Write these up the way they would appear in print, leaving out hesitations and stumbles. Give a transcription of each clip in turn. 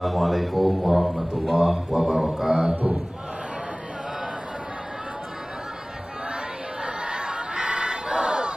Assalamualaikum warahmatullahi wabarakatuh.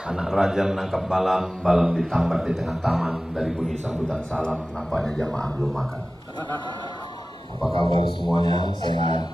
Anak raja menangkap balam, balam ditambat di tengah taman. Dari bunyi sambutan salam, nampaknya jamaah belum makan. Apa kabar semuanya? Sehat?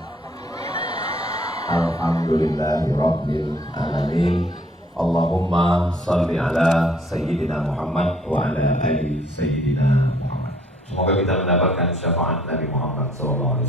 Alhamdulillahirabbil alamin. Allahumma shalli ala sayyidina Muhammad wa ala ali sayyidina Muhammad. Semoga kita mendapatkan syafaat Nabi Muhammad SAW.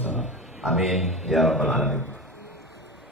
Amin ya rabbal alamin.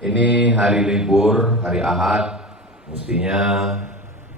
Ini hari libur, hari Ahad. Mestinya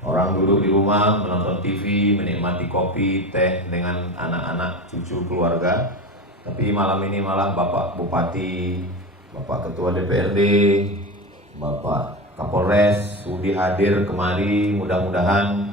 orang duduk di rumah menonton TV, menikmati kopi, teh dengan anak-anak, cucu, keluarga. Tapi malam ini malah Bapak Bupati, Bapak Ketua DPRD, Bapak Kapolres sudi hadir kemari. Mudah-mudahan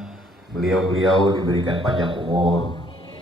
beliau-beliau diberikan panjang umur,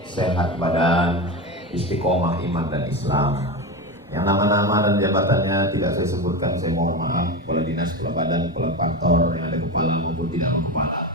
sehat badan, istiqomah iman dan Islam. Yang nama-nama dan jabatannya tidak saya sebutkan, saya mohon maaf. Kepala dinas, kepala badan, kepala kantor yang ada kepala maupun tidak berkepala.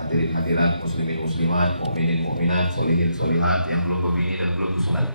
Hadirin hadirat, muslimin muslimat, mukminin mukminat, solihin solihat yang belum berbini dan belum bersunat.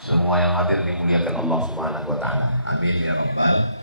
Semua yang hadir dimuliakan Allah Subhanahu wa taala. Amin ya rabbal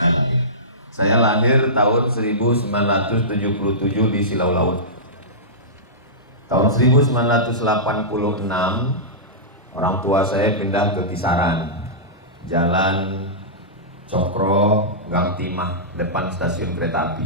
alamin. Saya lahir tahun 1977 di Silau Laut. Tahun 1986 orang tua saya pindah ke Kisaran, Jalan Cokro, Gang Timah, depan stasiun kereta api.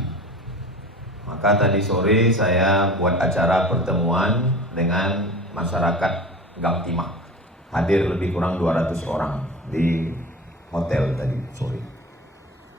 Maka tadi sore saya buat acara pertemuan dengan masyarakat Gang Timah. Hadir lebih kurang 200 orang di hotel tadi sore.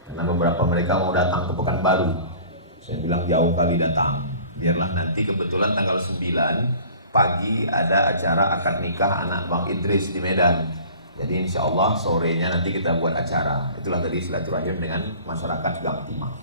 Karena beberapa mereka mau datang ke Pekanbaru. Saya bilang jauh kali datang. Biarlah nanti kebetulan tanggal 9 pagi ada acara akad nikah anak Bang Idris di Medan. Jadi insya Allah sorenya nanti kita buat acara. Itulah tadi silaturahim dengan masyarakat Gang Timah.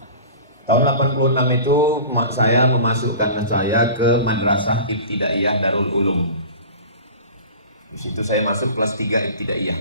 Tahun 86 itu saya memasukkan saya ke Madrasah Ibtidaiyah Darul Ulum. Di situ saya masuk kelas 3 Ibtidaiyah.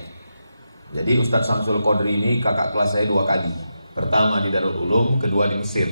Jadi Ustadz Samsul Qodri ini kakak kelas saya 2 kali. Pertama di Darul Ulum, kedua di Mesir.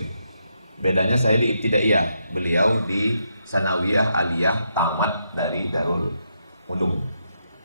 Bedanya saya di Ibtidaiyah, beliau di Sanawiyah Aliyah tamat dari Darul Ulum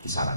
Kisaran.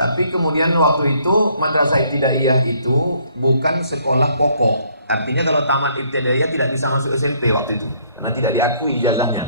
Tapi kemudian waktu itu Madrasah Ibtidaiyah itu bukan sekolah pokok. Artinya kalau tamat Ibtidaiyah tidak bisa masuk SMP waktu itu karena tidak diakui ijazahnya.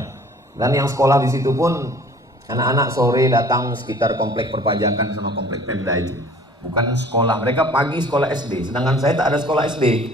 Dan yang sekolah di situ pun anak-anak sore datang sekitar komplek perpajakan sama komplek Pemda itu. Bukan sekolah, mereka pagi sekolah SD, sedangkan saya tak ada sekolah SD.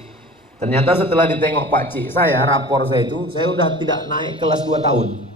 Ternyata setelah ditengok Pak Cik saya, rapor saya itu, saya udah tidak naik kelas 2 tahun.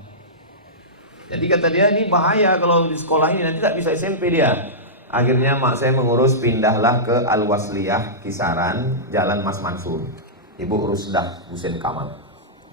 Jadi kata dia, ini bahaya kalau di sekolah ini, nanti tak bisa SMP dia. Akhirnya mak saya mengurus pindahlah ke Al-Wasliyah Kisaran, Jalan Mas Mansur, Ibu Rusdah Husein Kamal.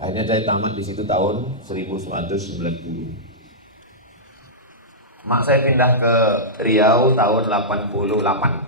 Akhirnya saya tamat di situ tahun 1990. Mak saya pindah ke Riau tahun 88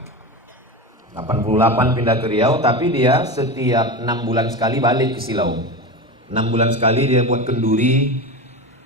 pindah ke Riau, tapi dia setiap 6 bulan sekali balik ke Silau. 6 bulan sekali dia buat kenduri,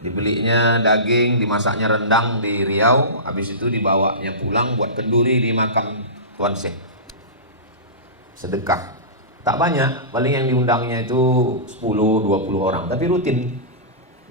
dibelinya daging, dimasaknya rendang di Riau, habis itu dibawanya pulang buat kenduri dimakan Tuan Syekh. Sedekah. Tak banyak, paling yang diundangnya itu 10-20 orang, tapi rutin.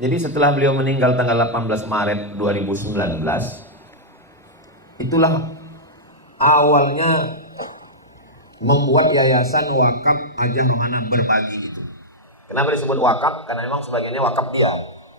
Jadi setelah beliau meninggal tanggal 18 Maret 2019, itulah awalnya membuat yayasan wakaf Hajah Rohana Berbagi itu. Kenapa disebut wakaf? Karena memang sebagiannya wakaf dia.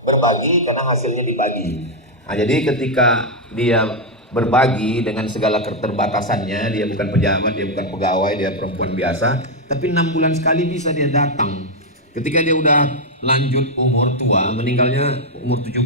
Berbagi karena hasilnya dibagi. Nah, jadi ketika dia berbagi dengan segala keterbatasannya, dia bukan pejabat, dia bukan pegawai, dia perempuan biasa, tapi 6 bulan sekali bisa dia datang. Ketika dia udah lanjut umur tua, meninggalnya umur 70.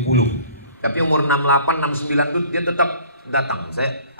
Tapi umur 68, 69 itu dia tetap datang.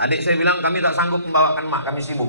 Adik saya bilang kami tak sanggup membawakan mak, kami sibuk.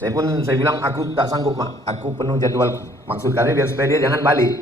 Saya bilang aku tak sanggup mak, aku penuh jadwalku. Maksudnya biar supaya dia jangan balik,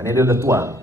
karena dia udah tua.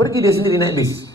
Pergi dia sendiri naik bis.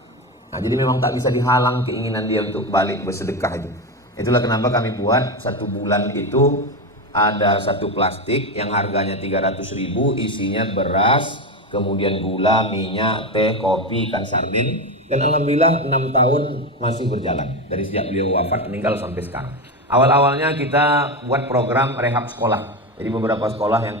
Nah, jadi memang tak bisa dihalang keinginan dia untuk balik bersedekah itu. Itulah kenapa kami buat 1 bulan itu ada 1 plastik yang harganya 300.000, isinya beras, kemudian gula, minyak, teh, kopi, ikan sardin. Dan alhamdulillah 6 tahun masih berjalan dari sejak beliau wafat meninggal sampai sekarang. Awal-awalnya kita buat program rehab sekolah. Jadi beberapa sekolah yang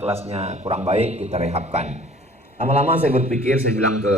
kelasnya kurang baik kita rehabkan. Lama-lama saya berpikir, saya bilang ke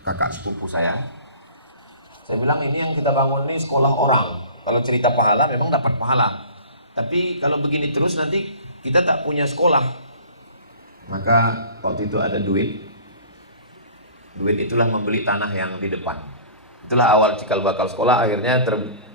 kakak sepupu saya Saya bilang ini yang kita bangun ini sekolah orang. Kalau cerita pahala memang dapat pahala. Tapi kalau begini terus nanti kita tak punya sekolah. Maka waktu itu ada duit. Duit itulah membeli tanah yang di depan. Itulah awal cikal bakal sekolah. Akhirnya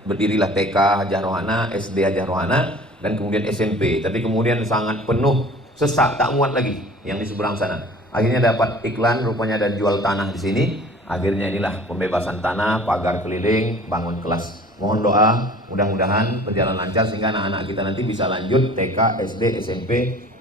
berdirilah TK Hajah Rohana, SD Hajah Rohana, dan kemudian SMP. Tapi kemudian sangat penuh, sesak, tak muat lagi yang di seberang sana. Akhirnya dapat iklan, rupanya ada jual tanah di sini. Akhirnya inilah pembebasan tanah, pagar keliling, bangun kelas. Mohon doa, mudah-mudahan berjalan lancar sehingga anak-anak kita nanti bisa lanjut TK, SD, SMP,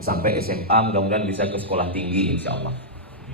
sampai SMA. Mudah-mudahan bisa ke sekolah tinggi insya Allah.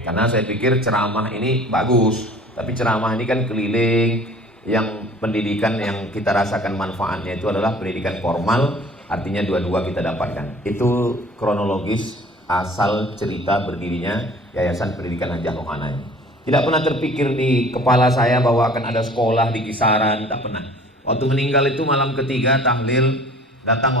Karena saya pikir ceramah ini bagus, tapi ceramah ini kan keliling. Yang pendidikan yang kita rasakan manfaatnya itu adalah pendidikan formal, artinya dua-dua kita dapatkan. Itu kronologis asal cerita berdirinya Yayasan Pendidikan Hajah Rohana ini. Tidak pernah terpikir di kepala saya bahwa akan ada sekolah di kisaran, tak pernah. Waktu meninggal itu malam ketiga tahlil, datang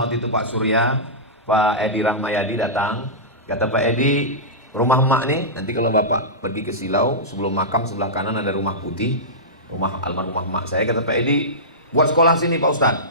waktu itu Pak Surya, Pak Edi Rahmayadi datang. Kata Pak Edi, rumah emak nih, nanti kalau Bapak pergi ke Silau, sebelum makam sebelah kanan ada rumah putih, rumah almarhumah emak saya. Kata Pak Edi, buat sekolah sini Pak Ustadz.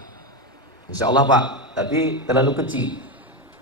Insya Allah Pak, tapi terlalu kecil.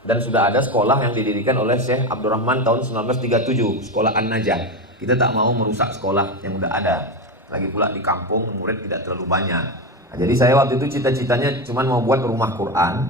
Dan sudah ada sekolah yang didirikan oleh Syekh Abdurrahman tahun 1937, sekolah An-Najah. Kita tak mau merusak sekolah yang udah ada. Lagi pula di kampung murid tidak terlalu banyak. Nah, jadi saya waktu itu cita-citanya cuma mau buat rumah Quran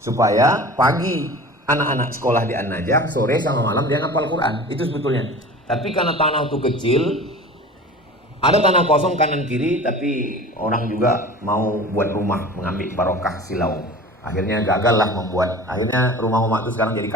supaya pagi anak-anak sekolah di An-Najah, sore sama malam dia ngapal Quran. Itu sebetulnya. Tapi karena tanah itu kecil, ada tanah kosong kanan kiri, tapi orang juga mau buat rumah mengambil barokah Silau. Akhirnya gagal lah membuat. Akhirnya rumah umat itu sekarang jadi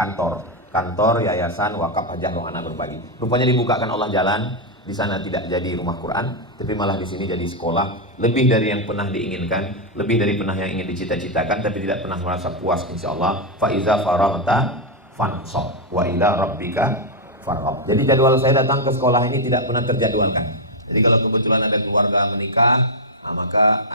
kantor Yayasan Wakaf Hajah Rohana Berbagi. Rupanya dibukakan Allah jalan. Di sana tidak jadi rumah Quran, tapi malah di sini jadi sekolah. Lebih dari yang pernah diinginkan, lebih dari pernah yang ingin dicita-citakan, tapi tidak pernah merasa puas insya Allah. Faiza faraghta fansab wa ila rabbika farghab. Jadi jadwal saya datang ke sekolah ini tidak pernah terjadwalkan. Jadi kalau kebetulan ada keluarga menikah, nah maka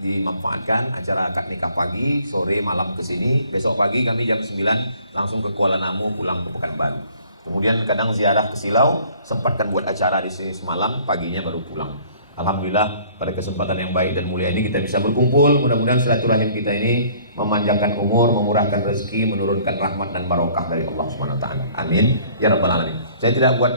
dimanfaatkan acara akad nikah pagi, sore, malam ke sini. Besok pagi kami jam 9 langsung ke Kuala Namu, pulang ke Pekanbaru. Kemudian kadang ziarah ke Silau, sempatkan buat acara di sini semalam, paginya baru pulang. Alhamdulillah pada kesempatan yang baik dan mulia ini kita bisa berkumpul. Mudah-mudahan silaturahim kita ini memanjangkan umur, memurahkan rezeki, menurunkan rahmat dan barokah dari Allah SWT. Amin ya rabbal alamin. Saya tidak buat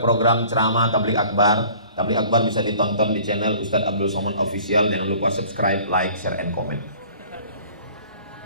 program ceramah tabligh akbar. Tabligh akbar bisa ditonton di channel Ustadz Abdul Somad Official. Jangan lupa subscribe, like, share, and comment.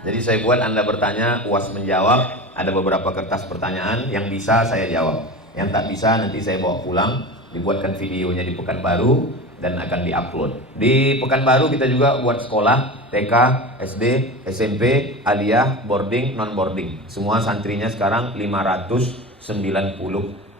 Jadi saya buat Anda bertanya, UAS menjawab. Ada beberapa kertas pertanyaan yang bisa saya jawab, yang tak bisa nanti saya bawa pulang, dibuatkan videonya di Pekanbaru dan akan diupload. Di Pekanbaru kita juga buat sekolah TK, SD, SMP, aliyah, boarding, non boarding. Semua santrinya sekarang 590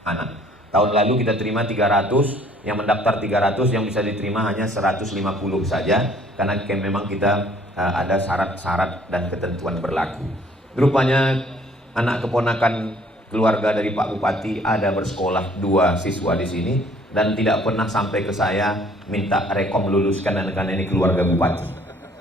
anak. Tahun lalu kita terima 300, yang mendaftar 300, yang bisa diterima hanya 150 saja karena memang kita ada syarat-syarat dan ketentuan berlaku. Rupanya anak keponakan keluarga dari Pak Bupati ada bersekolah 2 siswa di sini dan tidak pernah sampai ke saya minta rekom luluskan anak-anak ini keluarga Bupati.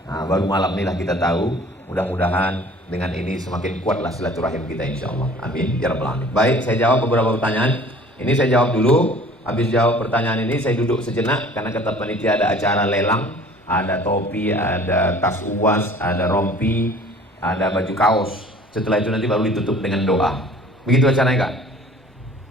Nah, baru malam inilah kita tahu. Mudah-mudahan dengan ini semakin kuatlah silaturahim kita insya Allah. Amin ya rabbal alamin. Baik, saya jawab beberapa pertanyaan. Ini saya jawab dulu. Habis jawab pertanyaan ini saya duduk sejenak karena kata panitia ada acara lelang, ada topi, ada tas UAS, ada rompi, ada baju kaos. Setelah itu nanti baru ditutup dengan doa. Begitu acaranya Kak?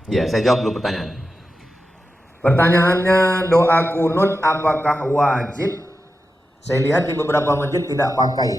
Ya, saya jawab dulu pertanyaan. Pertanyaannya, doa kunut apakah wajib? Saya lihat di beberapa masjid tidak pakai.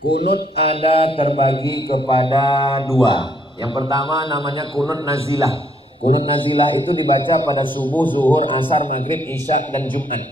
Kunut ada terbagi kepada 2. Yang pertama namanya kunut nazilah. Kunut nazilah itu dibaca pada subuh, zuhur, asar, maghrib, isya, dan Jumat.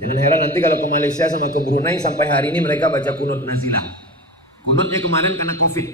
Jangan heran nanti kalau ke Malaysia sama ke Brunei sampai hari ini mereka baca kunut nazilah. Kunutnya kemarin karena Covid.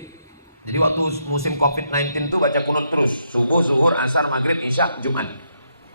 Jadi waktu musim Covid-19 itu baca kunut terus. Subuh, zuhur, asar, maghrib, isya, Jumat.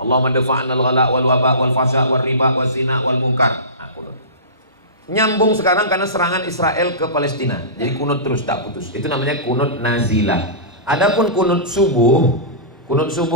Allahumma dafa'anal ghala wal waba wal fasha wal riba wal zina wal munkar. Nah, kunut. Nyambung sekarang karena serangan Israel ke Palestina. Jadi kunut terus, tak putus. Itu namanya kunut nazilah. Adapun kunut subuh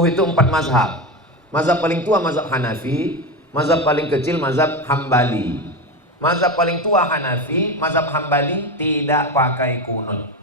itu 4 mazhab. Mazhab paling tua mazhab Hanafi, mazhab paling kecil mazhab Hambali. Mazhab paling tua Hanafi, mazhab Hambali tidak pakai kunut.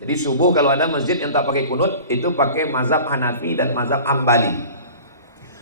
Jadi subuh kalau ada masjid yang tak pakai kunut, itu pakai mazhab Hanafi dan mazhab Hambali.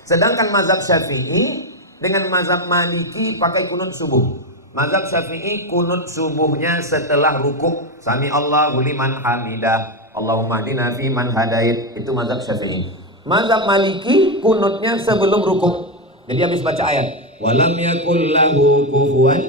Sedangkan mazhab Syafi'i dengan mazhab Maliki pakai kunut subuh. Mazhab Syafi'i kunut subuhnya setelah rukuk. Sami Allahu liman hamidah. Allahumma hdina fi man hadait. Itu mazhab Syafi'i. Mazhab Maliki kunutnya sebelum rukuk. Jadi habis baca ayat, walam yakul lahu kufuwan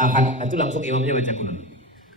ahad. Itu langsung imamnya baca kunut.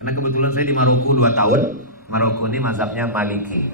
Karena kebetulan saya di Maroko 2 tahun. Maroko ini mazhabnya Maliki.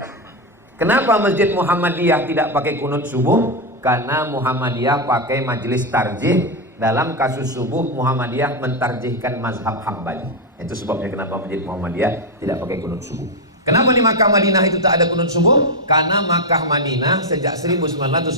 Kenapa Masjid Muhammadiyah tidak pakai kunut subuh? Karena Muhammadiyah pakai majelis tarjih. Dalam kasus subuh Muhammadiyah mentarjihkan mazhab Hambali. Itu sebabnya kenapa Masjid Muhammadiyah tidak pakai kunut subuh. Kenapa di Makkah Madinah itu tak ada kunut subuh? Karena Makkah Madinah sejak 1924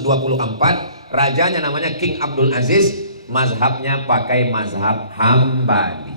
rajanya namanya King Abdul Aziz, mazhabnya pakai mazhab Hambali.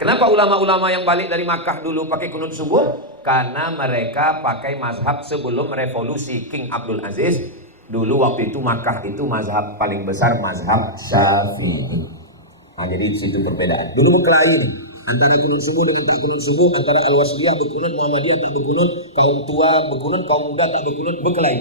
Kenapa ulama-ulama yang balik dari Makkah dulu pakai kunut subuh? Karena mereka pakai mazhab sebelum revolusi King Abdul Aziz. Dulu waktu itu Makkah itu mazhab paling besar mazhab Syafi'i. Nah, jadi itu perbedaan. Dulu berkelahi antara kunut subuh dengan tak kunut subuh, antara Al-Wasliyah berkunut, Muhammadiyah tak berkunut, kaum tua berkunut, kaum muda tak berkunut, berkelahi.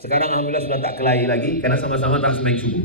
Sekarang alhamdulillah sudah tak kelahi lagi karena sama-sama harus main subuh.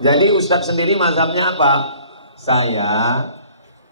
Jadi Ustadz sendiri mazhabnya apa? Saya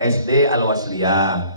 SD Al-Wasliyah,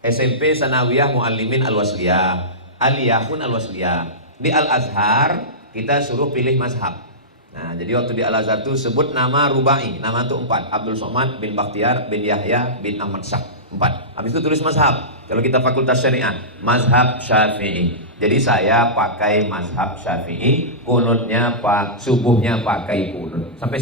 SMP Sanawiyah Muallimin Al-Wasliyah, Aliyah pun Al-Wasliyah. Di Al-Azhar kita suruh pilih mazhab. Nah, jadi waktu di Al-Azhar itu sebut nama rubai, nama itu 4, Abdul Somad bin Bakhtiar bin Yahya bin Ahmad Syah, 4. Habis itu tulis mazhab. Kalau kita fakultas syariah, mazhab Syafi'i. Jadi saya pakai mazhab Syafi'i, kunutnya pak, subuhnya pakai kunut sampai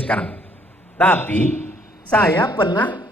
sekarang. Tapi saya pernah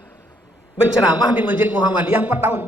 berceramah di Masjid Muhammadiyah 4 tahun.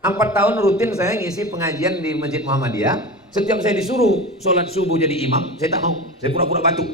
4 tahun rutin saya ngisi pengajian di Masjid Muhammadiyah. Setiap saya disuruh sholat subuh jadi imam, saya tak mau. Saya pura-pura batuk.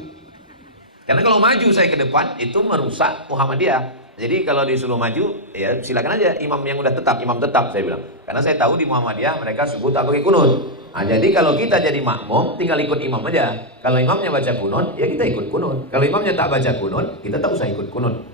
Karena kalau maju saya ke depan itu merusak Muhammadiyah. Jadi kalau disuruh maju, ya silakan aja imam yang udah tetap, imam tetap saya bilang. Karena saya tahu di Muhammadiyah mereka subuh tak pakai kunut. Nah, jadi kalau kita jadi makmum tinggal ikut imam aja. Kalau imamnya baca kunut, ya kita ikut kunut. Kalau imamnya tak baca kunut, kita tak usah ikut kunut.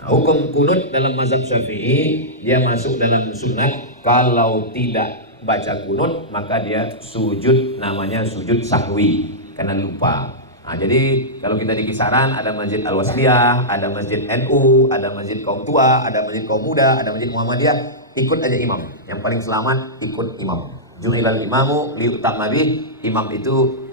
Nah, hukum kunut dalam mazhab Syafi'i dia masuk dalam sunat. Kalau tidak baca kunut maka dia sujud, namanya sujud sahwi karena lupa. Nah, jadi kalau kita di kisaran ada Masjid Al-Wasliyah, ada Masjid NU, ada Masjid kaum tua, ada Masjid kaum muda, ada Masjid Muhammadiyah, ikut aja imam. Yang paling selamat ikut imam. Ju'ilal imamu liutamma bih, imam itu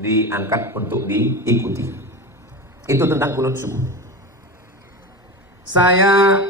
diangkat untuk diikuti. Itu tentang kunut subuh. Saya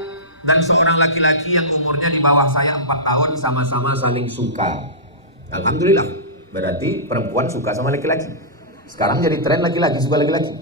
dan seorang laki-laki yang umurnya di bawah saya 4 tahun sama-sama saling suka. Alhamdulillah, berarti perempuan suka sama laki-laki. Sekarang jadi tren laki-laki suka laki-laki.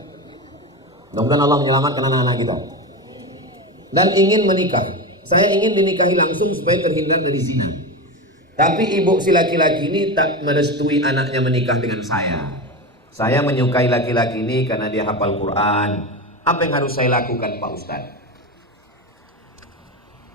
Mudah-mudahan Allah menyelamatkan anak-anak kita. Dan ingin menikah. Saya ingin dinikahi langsung supaya terhindar dari zina. Tapi ibu si laki-laki ini tak merestui anaknya menikah dengan saya. Saya menyukai laki-laki ini karena dia hafal Quran. Apa yang harus saya lakukan Pak Ustadz?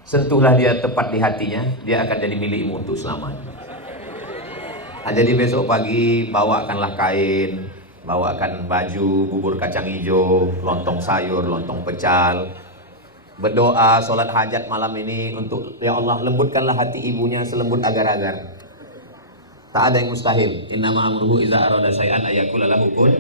Sentuhlah dia tepat di hatinya, dia akan jadi milikmu untuk selamanya. Nah, jadi besok pagi bawakanlah kain, bawakan baju, bubur kacang hijau, lontong sayur, lontong pecal. Berdoa, sholat hajat malam ini untuk ya Allah lembutkanlah hati ibunya selembut agar-agar. Tak ada yang mustahil. Innama amruhu iza arada syai'an ayakula lahu kun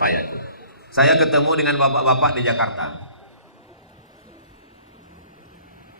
fayakun. Saya ketemu dengan bapak-bapak di Jakarta.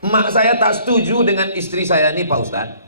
Emak saya tak setuju dengan istri saya nih Pak Ustadz.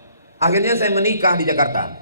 Akhirnya saya menikah di Jakarta.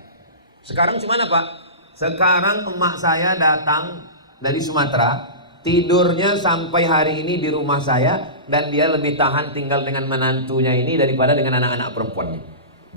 Sekarang gimana Pak? Sekarang emak saya datang dari Sumatera, tidurnya sampai hari ini di rumah saya, dan dia lebih tahan tinggal dengan menantunya ini daripada dengan anak-anak perempuannya.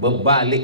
Berbalik.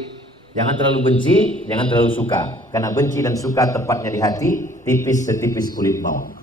Jangan terlalu benci, jangan terlalu suka. Karena benci dan suka tepatnya di hati, tipis setipis kulit bawang.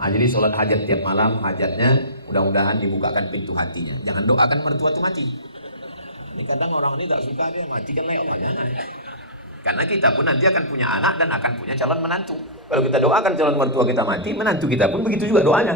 Nah, jadi sholat hajat tiap malam, hajatnya mudah-mudahan dibukakan pintu hatinya. Jangan doakan mertua itu mati. Ini kadang orang ini tak suka, dia mati kan leok. Karena kita pun nanti akan punya anak dan akan punya calon menantu. Kalau kita doakan calon mertua kita mati, menantu kita pun begitu juga doanya.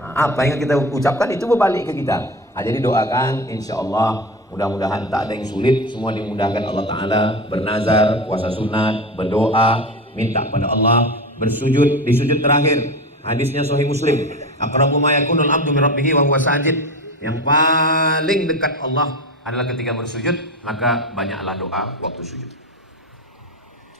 Nah, apa yang kita ucapkan itu berbalik ke kita. Nah, jadi doakan, insya Allah mudah-mudahan tak ada yang sulit, semua dimudahkan Allah Ta'ala. Bernazar, puasa sunat, berdoa, minta pada Allah, bersujud, di sujud terakhir. Hadisnya Sahih Muslim. Aqrabu ma yakunul abdu min rabbih wa huwa sajid. Yang paling dekat Allah adalah ketika bersujud, maka banyaklah doa waktu sujud.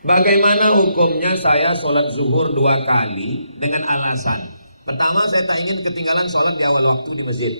Bagaimana hukumnya saya sholat zuhur 2 kali dengan alasan pertama, saya tak ingin ketinggalan sholat di awal waktu di masjid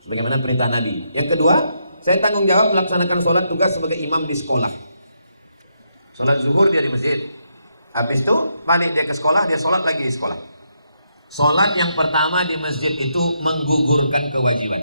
sebagaimana perintah Nabi. Yang kedua, saya tanggung jawab melaksanakan sholat tugas sebagai imam di sekolah. Sholat zuhur dia di masjid, habis itu balik dia ke sekolah, dia sholat lagi di sekolah. Sholat yang pertama di masjid itu menggugurkan kewajiban.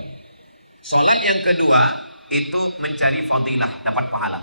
Sholat yang kedua itu mencari fadilah, dapat pahala.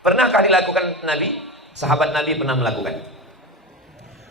Pernahkah dilakukan Nabi? Sahabat Nabi pernah melakukan.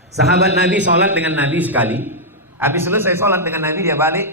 Sahabat Nabi sholat dengan Nabi sekali. Habis selesai sholat dengan Nabi dia balik.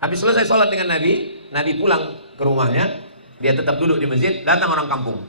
Habis selesai sholat dengan Nabi, Nabi pulang ke rumahnya. Dia tetap duduk di masjid. Datang orang kampung.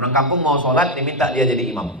Orang kampung mau sholat, diminta dia jadi imam.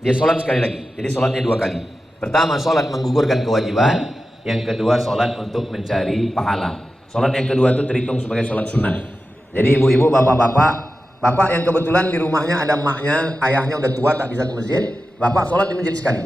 Dia sholat sekali lagi. Jadi sholatnya 2 kali. Pertama sholat menggugurkan kewajiban. Yang kedua sholat untuk mencari pahala. Sholat yang kedua itu terhitung sebagai sholat sunnah. Jadi ibu-ibu, bapak-bapak, bapak yang kebetulan di rumahnya ada maknya, ayahnya udah tua tak bisa ke masjid, bapak sholat di masjid sekali.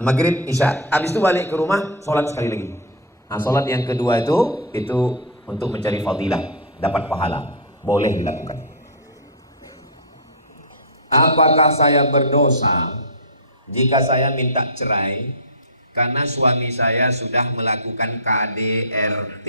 Maghrib, isya, habis itu balik ke rumah, sholat sekali lagi. Nah, sholat yang kedua itu untuk mencari fadilah, dapat pahala, boleh dilakukan. Apakah saya berdosa jika saya minta cerai karena suami saya sudah melakukan KDRT,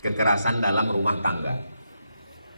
kekerasan dalam rumah tangga?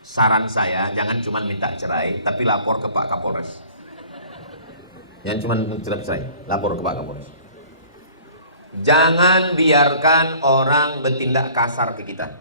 Saran saya, jangan cuma minta cerai, tapi lapor ke Pak Kapolres. Jangan cuma minta cerai, lapor ke Pak Kapolres. Jangan biarkan orang bertindak kasar ke kita.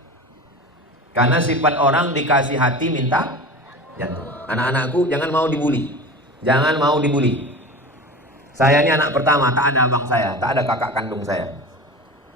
Karena sifat orang dikasih hati minta jantung. Anak-anakku jangan mau dibully. Jangan mau dibully. Saya ini anak pertama, tak ada abang saya, tak ada kakak kandung saya.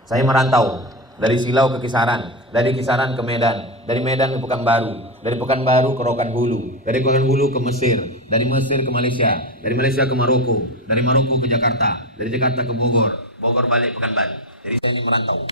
Saya merantau dari Silau ke Kisaran, dari Kisaran ke Medan, dari Medan ke Pekanbaru, dari Pekanbaru ke Rokan Hulu, dari Rokan Hulu ke Mesir, dari Mesir ke Malaysia, dari Malaysia ke Maroko, dari Maroko ke Jakarta, dari Jakarta ke Bogor, Bogor balik Pekanbaru. Jadi saya ini merantau.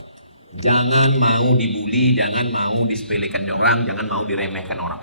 Jangan mau dibully, jangan mau disepelekan orang, jangan mau diremehkan orang.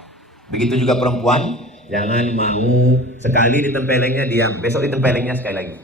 Begitu juga perempuan, jangan mau sekali ditempelengnya diam, besok ditempelengnya sekali lagi.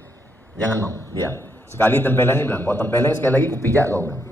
Jangan mau, diam. Sekali tempelengnya bilang, kau tempeleng sekali lagi kupijak kau bilang.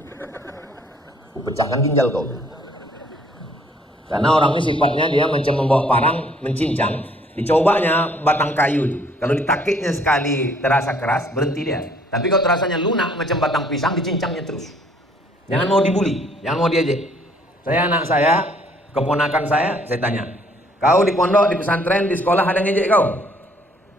Pecahkan ginjal kau. Karena orang ini sifatnya dia macam membawa parang mencincang. Dicobanya batang kayu itu. Kalau ditakiknya sekali terasa keras, berhenti dia. Tapi kalau terasanya lunak macam batang pisang, dicincangnya terus. Jangan mau dibully, jangan mau diejek. Anak saya, keponakan saya tanya, kau di pondok, di pesantren, di sekolah ada ngejek kau?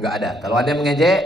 Enggak ada. Kalau ada yang mengejek,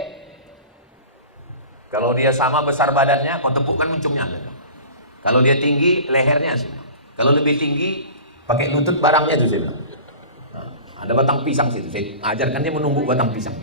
kalau dia sama besar badannya, kau tepukkan muncungnya. Kalau dia tinggi, lehernya sih. Kalau lebih tinggi, pakai lutut barangnya itu saya bilang. Nah, ada batang pisang situ. Saya ajarkan dia menumbuk batang pisang.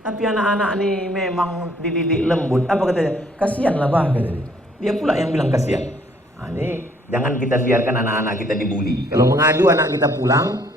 Tapi anak-anak ini memang dididik lembut. Apa katanya? Kasihanlah bah katanya. Dia pula yang bilang kasihan. Nah, ini jangan kita biarkan anak-anak kita dibully. Kalau mengadu anak kita pulang,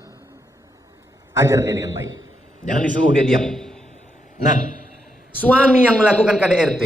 ajar dia dengan baik. Jangan disuruh dia diam. Nah, suami yang melakukan KDRT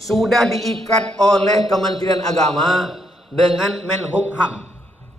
sudah diikat oleh Kementerian Agama dengan Menhubham.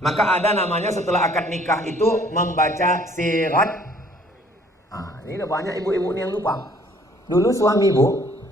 Maka ada namanya setelah akad nikah itu membaca sirat. Nah, ini udah banyak ibu-ibu ini yang lupa. Dulu suami ibu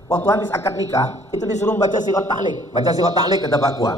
waktu habis akad nikah itu disuruh baca sirat ta'liq. Baca sirat ta'liq kata Pak Kua.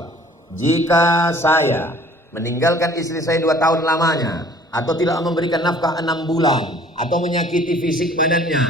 Jika saya meninggalkan istri saya 2 tahun lamanya, atau tidak memberikan nafkah 6 bulan, atau menyakiti fisik badannya,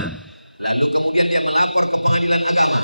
lalu kemudian dia melapor ke pengadilan agama,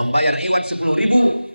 membayar iwat 10.000,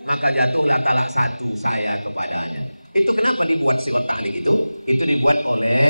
maka jatuhlah talak 1 saya kepadanya. Itu kenapa dibuat surat ta'liq itu? Itu dibuat oleh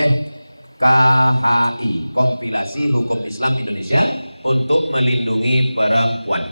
KHI, Kompilasi Hukum Islam Indonesia, untuk melindungi perempuan.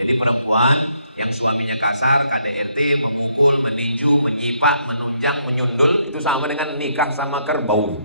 Jadi perempuan yang suaminya kasar, KDRT, memukul, meninju, menyipak, menunjang, menyundul, itu sama dengan nikah sama kerbau.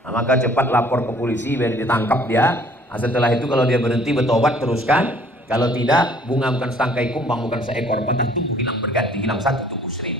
Nah, maka cepat lapor ke polisi biar ditangkap dia. Nah, setelah itu kalau dia berhenti bertobat teruskan. Kalau tidak, bunga bukan setangkai kumbang, bukan seekor batang tubuh hilang berganti, hilang 1 tubuh 1000.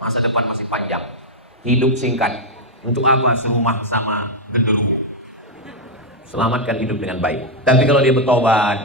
Masa depan masih panjang, hidup singkat. Untuk apa serumah sama genderuwo? Selamatkan hidup dengan baik. Tapi kalau dia bertobat,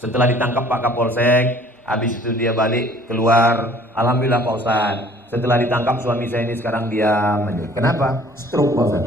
setelah ditangkap Pak Kapolsek, habis itu dia balik keluar, alhamdulillah Pak Ustaz, setelah ditangkap suami saya ini sekarang diam aja. Kenapa? Stroke Pak Ustaz.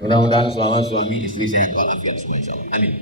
Mudah-mudahan selama suami istri saya walafiat semua insyaallah. Amin.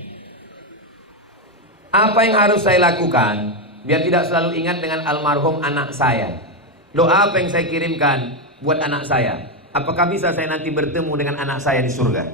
Apa yang harus saya lakukan biar tidak selalu ingat dengan almarhum anak saya? Doa apa yang saya kirimkan? buat anak saya. Apakah bisa saya nanti bertemu dengan anak saya di surga?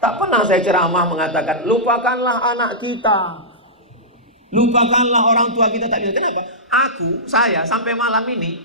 Tak pernah saya ceramah mengatakan, lupakanlah anak kita, lupakanlah orang tua kita. Tak bisa. Kenapa? Saya sampai malam ini,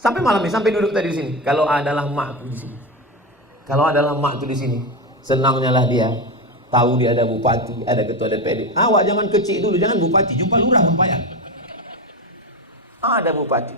sampai duduk tadi di sini. Kalau adalah makku di sini, kalau adalah makku di sini, senangnya lah dia tahu dia ada bupati, ada ketua DPD. Awak jangan kecil dulu, jangan bupati, jumpa lurah mempayan. Ada bupati,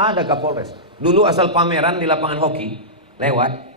ada kapolres. Dulu asal pameran di lapangan hoki, lewat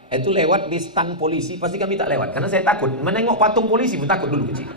di stand polisi, pasti kami tak lewat, karena saya takut, menengok patung polisi pun takut dulu kecil.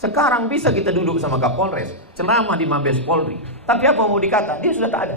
Sekarang bisa kita duduk sama kapolres, ceramah di Mabes Polri, tapi apa mau dikata, dia sudah tak ada.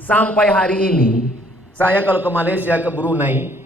Sampai hari ini, saya kalau ke Malaysia, ke Brunei,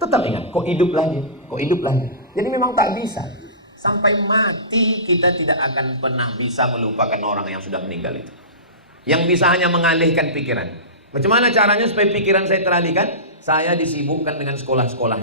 tetap ingat, kok hidup lagi. Jadi memang tak bisa. Sampai mati kita tidak akan pernah bisa melupakan orang yang sudah meninggal itu. Yang bisa hanya mengalihkan pikiran. Macam mana caranya supaya pikiran saya teralihkan? Saya disibukkan dengan sekolah-sekolah.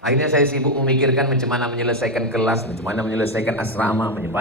Akhirnya saya sibuk memikirkan macam mana menyelesaikan kelas, macam mana menyelesaikan asrama, macam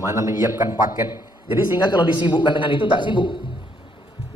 mana menyiapkan paket. Jadi sehingga kalau disibukkan dengan itu tak sibuk.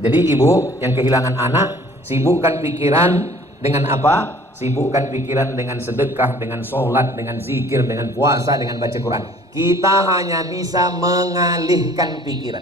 Jadi ibu yang kehilangan anak, sibukkan pikiran dengan apa? Sibukkan pikiran dengan sedekah, dengan sholat, dengan zikir, dengan puasa, dengan baca Quran. Kita hanya bisa mengalihkan pikiran.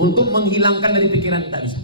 Untuk menghilangkan dari pikiran tak bisa.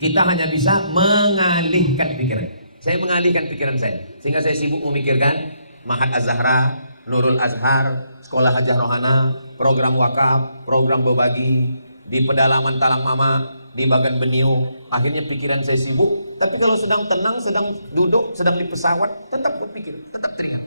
Kita hanya bisa mengalihkan pikiran. Saya mengalihkan pikiran saya, sehingga saya sibuk memikirkan Mahat Az-Zahra, Nurul Azhar, Sekolah Hajah Rohana, program wakaf, program berbagi, di pedalaman Talang Mama, di Bagan Beniu. Akhirnya pikiran saya sibuk. Tapi kalau sedang tenang, sedang duduk, sedang di pesawat, tetap berpikir, tetap teringat.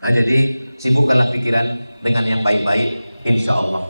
Nah, jadi sibukkanlah pikiran dengan yang baik-baik, insya Allah.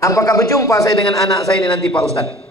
Apakah berjumpa saya dengan anak saya ini nanti Pak Ustadz?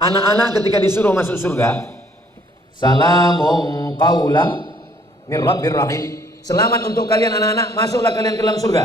Anak-anak ketika disuruh masuk surga, salamun qaulam mir rabbir rahim. Selamat untuk kalian anak-anak, masuklah kalian ke dalam surga.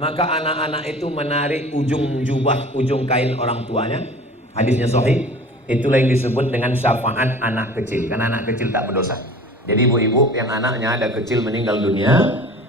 Maka anak-anak itu menarik ujung jubah, ujung kain orang tuanya. Hadisnya sahih. Itulah yang disebut dengan syafaat anak kecil. Karena anak kecil tak berdosa. Jadi ibu-ibu yang anaknya ada kecil meninggal dunia,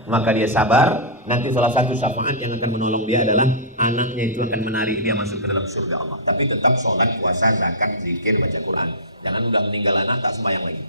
maka dia sabar. Nanti salah satu syafaat yang akan menolong dia adalah anaknya itu akan menarik dia masuk ke dalam surga Allah. Tapi tetap sholat, puasa, zakat, zikir, baca Quran. Jangan udah meninggal anak tak sembahyang lagi.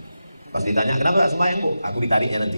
Pas ditanya kenapa tak sembahyang bu? Aku ditariknya nanti.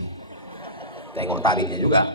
Tengok tariknya juga.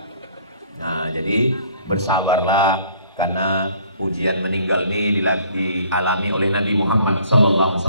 Nah jadi bersabarlah, karena ujian meninggal ini dialami oleh Nabi Muhammad SAW.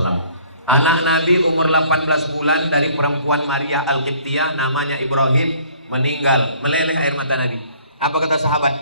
Anak Nabi umur 18 bulan dari perempuan Maria Al-Qibtiyah, namanya Ibrahim, meninggal, meleleh air mata Nabi. Apa kata sahabat?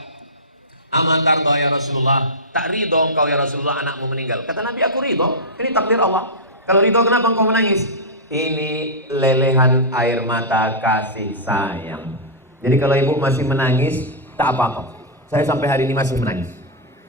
Aman tardo ya Rasulullah, tak ridho engkau ya Rasulullah anakmu meninggal. Kata Nabi, aku ridho, ini takdir Allah. Kalau ridho kenapa engkau menangis? Ini lelehan air mata kasih sayang. Jadi kalau ibu masih menangis, tak apa-apa. Saya sampai hari ini masih menangis.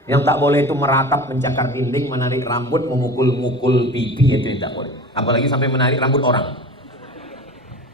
Yang tak boleh itu meratap, mencakar dinding, menarik rambut, memukul-mukul pipi, itu yang tak boleh. Apalagi sampai menarik rambut orang.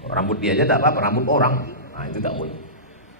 Rambut dia aja tak apa-apa, rambut orang. Nah itu tak boleh.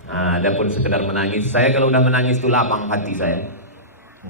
Nah, adapun sekedar menangis, saya kalau udah menangis itu lapang hati saya.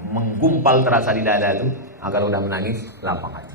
Menggumpal terasa di dada itu, agar udah menangis lapang hati.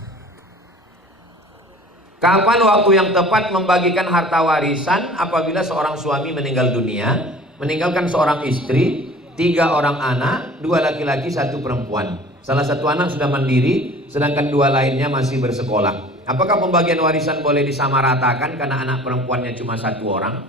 Kapan waktu yang tepat membagikan harta warisan apabila seorang suami meninggal dunia, meninggalkan seorang istri, 3 orang anak, 2 laki-laki, 1 perempuan. Salah satu anak sudah mandiri, sedangkan 2 lainnya masih bersekolah. Apakah pembagian warisan boleh disamaratakan karena anak perempuannya cuma 1 orang?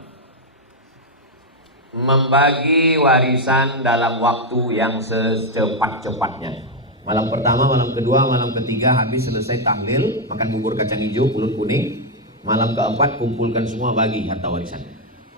Membagi warisan dalam waktu yang secepat-cepatnya. Malam pertama, malam kedua, malam ketiga habis selesai tahlil, makan bubur kacang hijau, pulut kuning. Malam keempat kumpulkan semua, bagi harta warisan.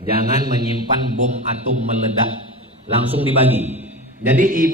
Jangan menyimpan bom atom meledak, langsung dibagi. Jadi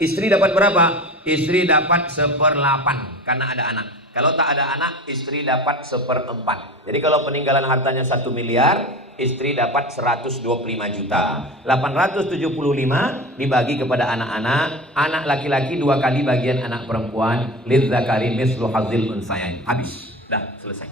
istri dapat berapa? Istri dapat 1/8 karena ada anak. Kalau tak ada anak, istri dapat 1/4. Jadi kalau peninggalan hartanya 1 miliar, istri dapat 125 juta. 875 dibagi kepada anak-anak. Anak laki-laki 2 kali bagian anak perempuan. Lidzakari mislu hadzil unsayain. Habis. Dah, selesai.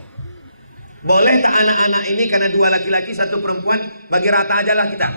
Boleh tak anak-anak ini karena 2 laki-laki 1 perempuan, bagi rata aja lah kita.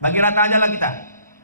Bagi rata aja lah kita.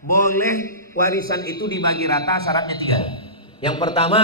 Boleh warisan itu dibagi rata, syaratnya 3. Yang pertama,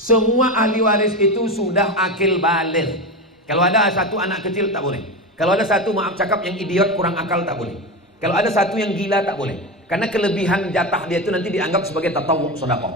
semua ahli waris itu sudah akil baligh. Kalau ada 1 anak kecil tak boleh. Kalau ada 1 maaf cakap yang idiot kurang akal tak boleh. Kalau ada 1 yang gila tak boleh. Karena kelebihan jatah dia itu nanti dianggap sebagai tatawwu sedekah.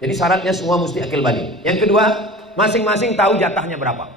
Jadi syaratnya semua mesti akil balik. Yang kedua, masing-masing tahu jatahnya berapa.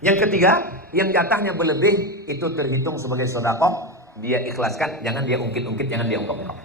Yang ketiga, yang jatahnya berlebih itu terhitung sebagai sedekah, dia ikhlaskan, jangan dia ungkit-ungkit, jangan dia ungkap-ungkap.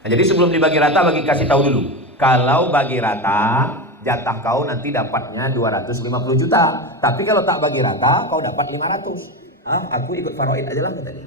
Nah, jadi sebelum dibagi rata, bagi kasih tahu dulu. Kalau bagi rata, jatah kau nanti dapatnya 250 juta. Tapi kalau tak bagi rata, kau dapat 500. Aku ikut faraid aja lah katanya.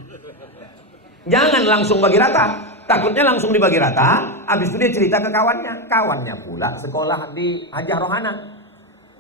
Jangan langsung bagi rata. Takutnya langsung dibagi rata, habis itu dia cerita ke kawannya. Kawannya pula sekolah di Hajah Rohana.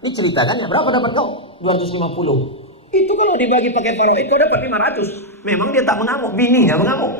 Ini ceritakannya, berapa dapat kau? 250. Itu kalau dibagi pakai faraid, kau dapat 500. Memang dia tak mengamuk, bininya mengamuk.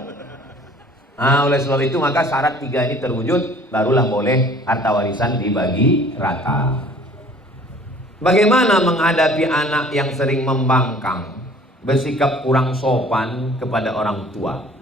Oleh sebab itu maka syarat 3 ini terwujud, barulah boleh harta warisan dibagi rata. Bagaimana menghadapi anak yang sering membangkang, bersikap kurang sopan kepada orang tua?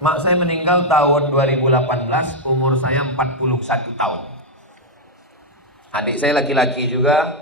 Mak saya meninggal tahun 2018, umur saya 41 tahun. Adik saya laki-laki juga,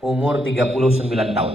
umur 39 tahun.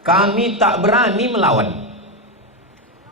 Kami tak berani melawan.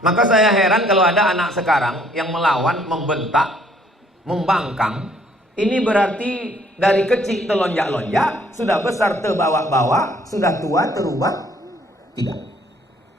Maka saya heran kalau ada anak sekarang yang melawan, membentak, membangkang. Ini berarti dari kecil telonjak-lonjak, sudah besar terbawa-bawa, sudah tua terubah. Tidak.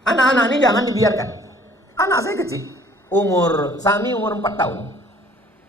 Anak-anak ini jangan dibiarkan. Anak saya kecil, Sami umur 4 tahun.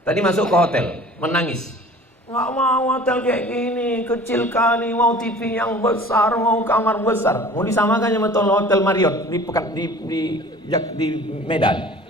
Tadi masuk ke hotel, menangis. Nggak mau hotel kayak gini, kecil kali, mau TV yang besar, mau kamar besar. Mau disamakan sama hotel Marriott di Medan.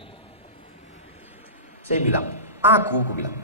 Saya bilang, aku bilang,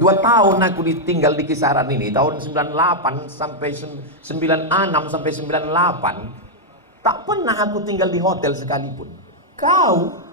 2 tahun aku ditinggal di kisaran ini, tahun 98 sampai 96 sampai 98, tak pernah aku tinggal di hotel sekalipun. Kau,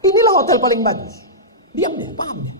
inilah hotel paling bagus. Diam deh, paham deh.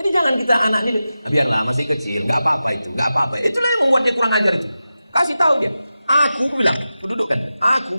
Jadi jangan kita anak ini, biarlah masih kecil, nggak apa-apa itu, nggak apa-apa. Itulah yang membuat dia kurang ajar itu. Kasih tahu dia, aku bilang, kedudukan, aku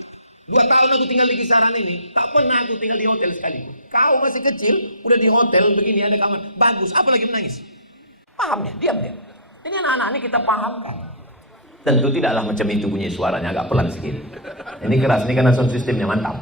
2 tahun aku tinggal di kisaran ini, tak pernah aku tinggal di hotel sekalipun. Kau masih kecil, udah di hotel begini ada kamar, bagus, apalagi menangis. Paham ya, diam dia. Ini anak-anak ini kita pahamkan. Tentu tidaklah macam itu bunyi suaranya, agak pelan sedikit. Ini keras, ini karena sound systemnya mantap.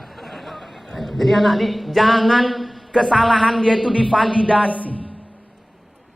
Nah, jadi anak ini jangan kesalahan dia itu divalidasi.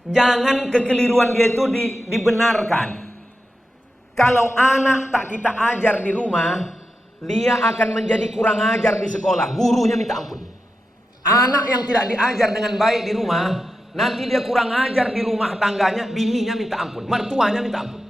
Jangan kekeliruan dia itu dibenarkan. Kalau anak tak kita ajar di rumah, dia akan menjadi kurang ajar di sekolah. Gurunya minta ampun. Anak yang tidak diajar dengan baik di rumah, nanti dia kurang ajar di rumah tangganya, bininya minta ampun, mertuanya minta ampun.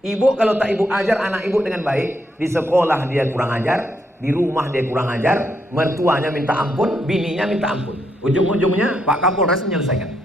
Ibu kalau tak ibu ajar anak ibu dengan baik, di sekolah dia kurang ajar, di rumah dia kurang ajar, mertuanya minta ampun, bininya minta ampun. Ujung-ujungnya Pak Kapolres menyelesaikan.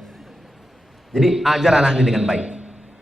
Jadi ajar anak ini dengan baik.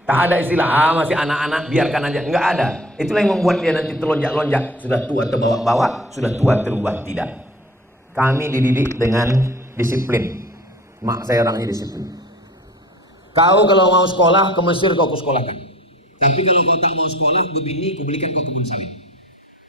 Tak ada istilah masih anak-anak biarkan aja, enggak ada. Itulah yang membuat dia nanti terlonjak-lonjak, sudah tua terbawa-bawa, sudah tua terubah. Tidak. Kami dididik dengan disiplin. Mak saya orangnya disiplin. Kau kalau mau sekolah ke Mesir kau sekolahkan. Tapi kalau kau tak mau sekolah, bebini kau belikan kau kebun sawit.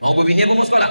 Mau bebini apa mau sekolah?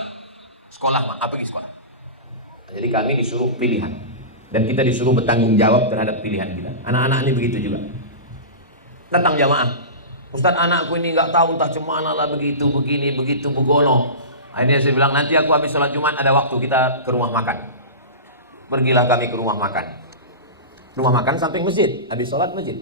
Sekolah mak, pergi sekolah. Jadi kami disuruh pilihan. Dan kita disuruh bertanggung jawab terhadap pilihan kita. Anak-anak ini begitu juga. Datang jamaah. Ustaz, anakku ini nggak tahu entah cemana lah begitu, begini, begitu, begono. Akhirnya saya bilang, nanti aku habis sholat Jumat ada waktu kita ke rumah makan. Pergilah kami ke rumah makan. Rumah makan samping masjid. Habis sholat masjid.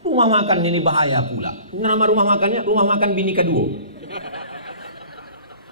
Rumah makan ini bahaya pula. Nama rumah makannya rumah makan bini kedua.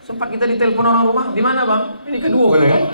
Sempat kita ditelepon orang rumah, di mana bang? Bini kedua katanya.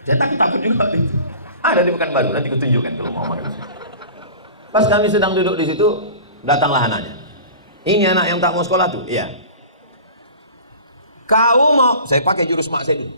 Saya takut juga itu. Ada di Pekanbaru, nanti kutunjukkan kalau mau makan. Pas kami sedang duduk di situ, datanglah anaknya. Ini anak yang tak mau sekolah tuh, iya. Kau mau, saya pakai jurus mak saya dulu.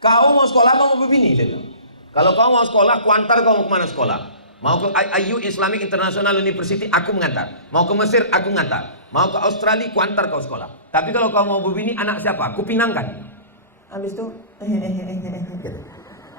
Kau mau sekolah mau berbini, saya bilang. Kalau kau mau sekolah, kuantar kau mau kemana sekolah. Mau ke IU Islamic International University, aku mengantar. Mau ke Mesir, aku mengantar. Mau ke Australia, kuantar kau sekolah. Tapi kalau kau mau berbini, anak siapa? Aku pinangkan. Habis itu,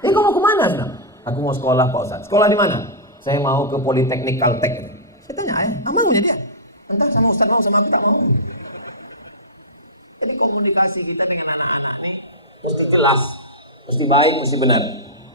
kau mau kemana? Bilang. Aku mau sekolah Pak Ustaz. Sekolah di mana? Saya mau ke Politeknik Kaltek. Saya tanya, maunya dia? Entah sama Ustaz mau, sama aku tak mau. Jadi komunikasi kita dengan anak-anak mesti jelas, mesti baik, mesti benar.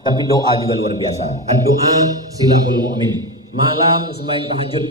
Tapi doa juga luar biasa. Doa silahul mu'min. Malam sembahyang tahajud,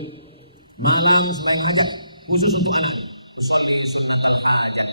malam sembahyang hajat, khusus untuk anak. Sholli sunnatul hajat.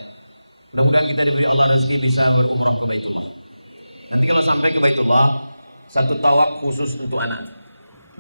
Mudah-mudahan kita diberi Allah rezeki bisa berumrah ke Baitullah. Nanti kalau sampai ke Baitullah, satu tawaf khusus untuk anak.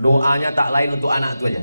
Doanya tak lain untuk anak itu aja.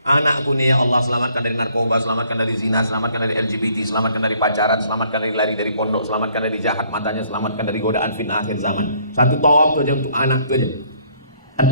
Anakku nih ya Allah, selamatkan dari narkoba, selamatkan dari zina, selamatkan dari LGBT, selamatkan dari pacaran, selamatkan dari lari dari pondok, selamatkan dari jahat matanya, selamatkan dari godaan fitnah akhir zaman. Satu tawaf itu aja untuk anak itu aja.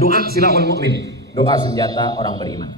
Doa silahul mu'min. Doa senjata orang beriman.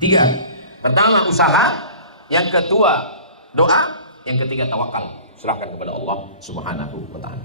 3. Pertama usaha, yang kedua doa, yang ketiga tawakal. Serahkan kepada Allah Subhanahu wa taala.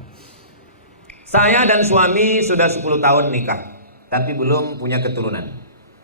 Saya dan suami sudah 10 tahun nikah, tapi belum punya keturunan.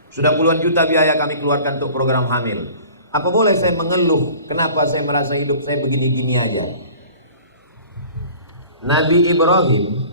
Sudah puluhan juta biaya kami keluarkan untuk program hamil. Apa boleh saya mengeluh kenapa saya merasa hidup saya begini-gini aja? Nabi Ibrahim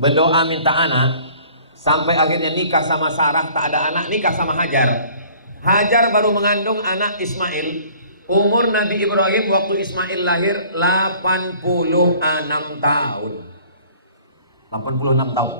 berdoa minta anak, sampai akhirnya nikah sama Sarah, tak ada anak, nikah sama Hajar. Hajar baru mengandung anak Ismail. Umur Nabi Ibrahim waktu Ismail lahir 86 tahun. 86 tahun.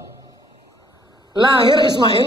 Lahir Ismail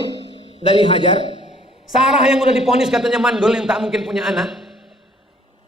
dari Hajar. Sarah yang udah diponis katanya mandul, yang tak mungkin punya anak.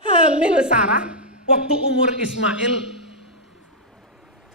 Hamil Sarah waktu umur Ismail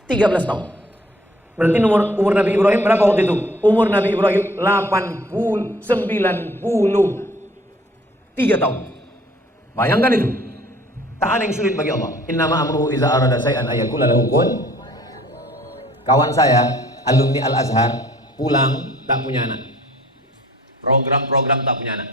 13 tahun. Berarti umur Nabi Ibrahim berapa waktu itu? Umur Nabi Ibrahim 93 tahun. Bayangkan itu. Tak ada yang sulit bagi Allah. Innama amruhu iza arada syai'an ayakula lahu kun. Kawan saya, alumni Al-Azhar, pulang tak punya anak. Program-program tak punya anak.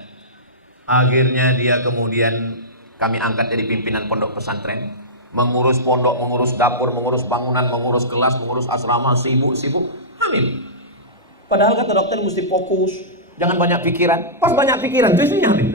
Akhirnya dia kemudian kami angkat jadi pimpinan pondok pesantren, mengurus pondok, mengurus dapur, mengurus bangunan, mengurus kelas, mengurus asrama, sibuk hamil. Padahal kata dokter mesti fokus, jangan banyak pikiran. Pas banyak pikiran, itu istrinya hamil.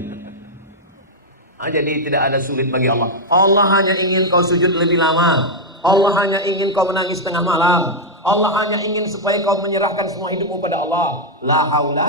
Jadi tidak ada sulit bagi Allah. Allah hanya ingin kau sujud lebih lama. Allah hanya ingin kau menangis tengah malam. Allah hanya ingin supaya kau menyerahkan semua hidupmu pada Allah. La haula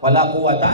wala quwata.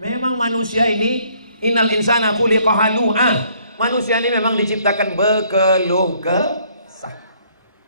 Memang manusia ini innal insana khuliqa halu'a. Manusia ini memang diciptakan berkeluh kesah.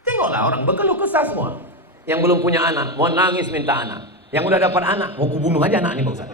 Tengoklah orang berkeluh kesah semua. Yang belum punya anak, mau nangis minta anak. Yang udah dapat anak, mau kubunuh aja anak ini Pak Ustaz.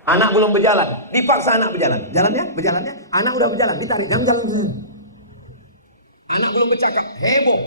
Anak belum berjalan, dipaksa anak berjalan. Berjalannya, anak udah berjalan, ditarik, jangan jalan dulu. Anak belum bercakap, heboh.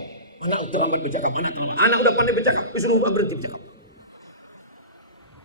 Anak terlambat bercakap, anak udah pandai bercakap, disuruh berhenti bercakap.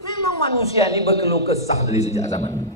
Memang manusia ini berkeluh kesah dari sejak zaman.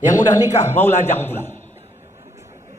Yang udah nikah mau lajang pula.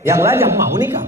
Yang lajang mau nikah.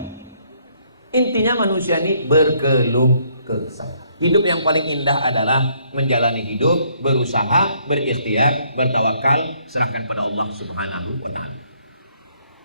Intinya manusia ini berkeluh kesah. Hidup yang paling indah adalah menjalani hidup, berusaha, berikhtiar, bertawakal, serahkan pada Allah Subhanahu wa taala.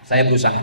Saya berusaha.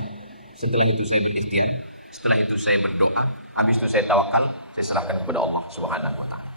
Setelah itu saya berikhtiar, setelah itu saya berdoa, habis itu saya tawakal, saya serahkan kepada Allah Subhanahu wa taala.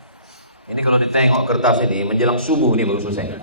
Ini kalau ditengok kertas ini menjelang subuh ini baru selesai.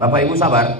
Bapak Ibu sabar?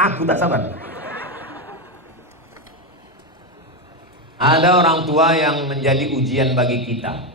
Aku tak sabar. Ada orang tua yang menjadi ujian bagi kita.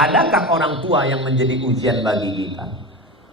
Adakah orang tua yang menjadi ujian bagi kita?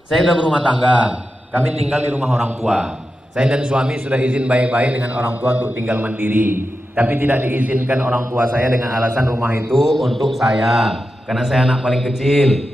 Saya sudah berumah tangga. Kami tinggal di rumah orang tua. Saya dan suami sudah izin baik-baik dengan orang tua untuk tinggal mandiri. Tapi tidak diizinkan orang tua saya dengan alasan rumah itu untuk saya. Karena saya anak paling kecil.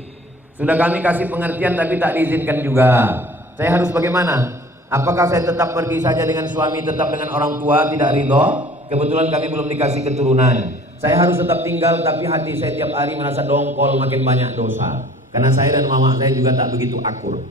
Sudah kami kasih pengertian tapi tak diizinkan juga. Saya harus bagaimana? Apakah saya tetap pergi saja dengan suami, tetap dengan orang tua, tidak ridho? Kebetulan kami belum dikasih keturunan. Saya harus tetap tinggal tapi hati saya tiap hari merasa dongkol, makin banyak dosa. Karena saya dan mama saya juga tak begitu akur.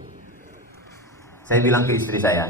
Saya bilang ke istri saya,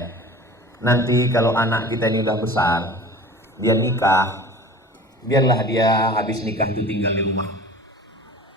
nanti kalau anak kita ini udah besar, dia nikah, biarlah dia habis nikah itu tinggal di rumah.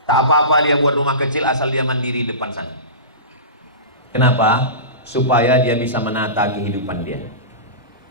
Tak apa-apa dia buat rumah kecil asal dia mandiri depan sana. Kenapa? Supaya dia bisa menata kehidupan dia.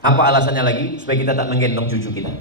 Apa alasannya lagi? Supaya kita tak menggendong cucu kita.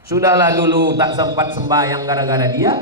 Sudahlah dulu tak sempat sembahyang gara-gara dia,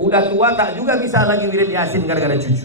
udah tua tak juga bisa lagi wirid yasin gara-gara cucu.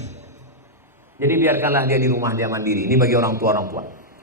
Jadi biarkanlah dia di rumah dia mandiri. Ini bagi orang tua.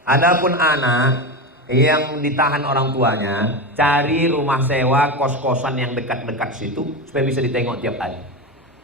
Adapun anak yang ditahan orang tuanya, cari rumah sewa, kos-kosan yang dekat-dekat situ supaya bisa ditengok tiap hari.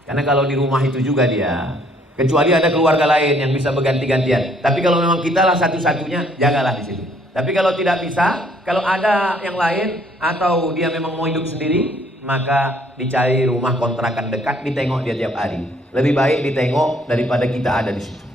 Karena kalau di rumah itu juga dia, kecuali ada keluarga lain yang bisa berganti-gantian. Tapi kalau memang kita lah satu-satunya, jagalah di situ. Tapi kalau tidak bisa, kalau ada yang lain atau dia memang mau hidup sendiri, maka dicari rumah kontrakan dekat, ditengok dia tiap hari. Lebih baik ditengok daripada kita ada di situ.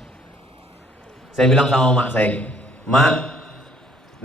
Saya bilang sama mak saya, "Mak,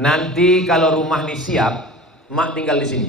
nanti kalau rumah ini siap, mak tinggal di sini.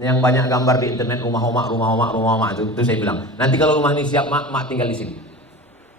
Yang banyak gambar di internet rumah omak itu saya bilang, nanti kalau rumah ini siap, mak tinggal di sini.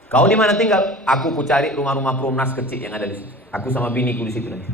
Kau di mana tinggal? Aku cari rumah-rumah perumnas kecil yang ada di situ. Aku sama biniku di situ nanti.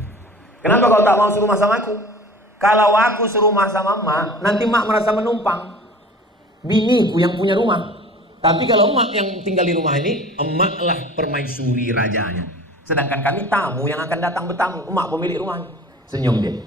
Kenapa kau tak mau serumah sama aku? Kalau aku serumah sama mak, nanti mak merasa menumpang. Biniku yang punya rumah. Tapi kalau emak yang tinggal di rumah ini, emaklah permaisuri rajanya. Sedangkan kami tamu yang akan datang bertamu, emak pemilik rumahnya. Senyum dia.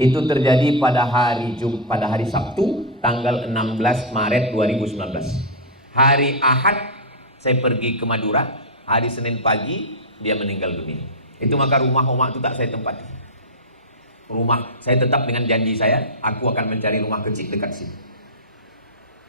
Itu terjadi pada hari Sabtu, tanggal 16 Maret 2019. Hari Ahad saya pergi ke Madura, hari Senin pagi dia meninggal dunia. Itu maka rumah emak itu tak saya tempati. Rumah saya tetap dengan janji saya, aku akan mencari rumah kecil dekat sini.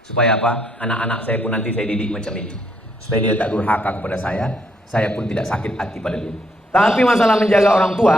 Supaya apa? Anak-anak saya pun nanti saya didik macam itu. Supaya dia tak durhaka kepada saya pun tidak sakit hati pada dia. Tapi masalah menjaga orang tua,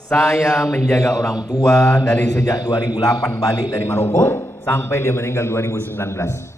saya menjaga orang tua dari sejak 2008 balik dari Maroko sampai dia meninggal 2019.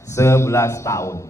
11 tahun.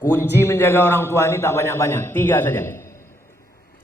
Kunci menjaga orang tua ini tak banyak-banyak, 3 saja.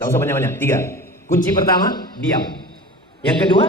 Tak usah banyak-banyak, 3. Kunci pertama, diam. Yang kedua,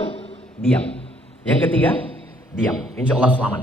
diam. Yang ketiga, diam. Insya Allah selamat.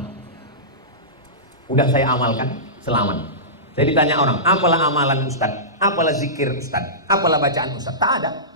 Udah saya amalkan, selamat. Saya ditanya orang, apalah amalan Ustaz? Apalah zikir Ustaz? Apalah bacaan Ustaz? Tak ada.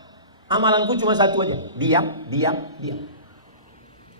Amalanku cuma satu aja, diam, diam, diam.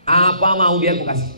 Apa mau dia aku kasih.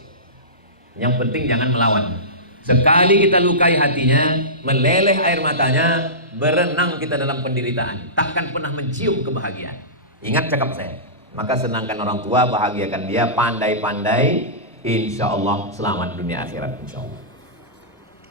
Yang penting jangan melawan. Sekali kita lukai hatinya, meleleh air matanya, berenang kita dalam penderitaan, takkan pernah mencium kebahagiaan. Ingat cakap saya. Maka senangkan orang tua, bahagiakan dia, pandai-pandai, insya Allah selamat dunia akhirat, insya Allah.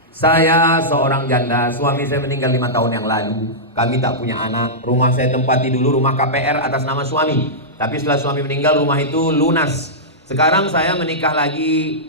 Saya seorang janda, suami saya meninggal 5 tahun yang lalu. Kami tak punya anak. Rumah saya tempati dulu rumah KPR atas nama suami. Tapi setelah suami meninggal, rumah itu lunas. Sekarang saya menikah lagi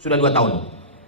sudah 2 tahun.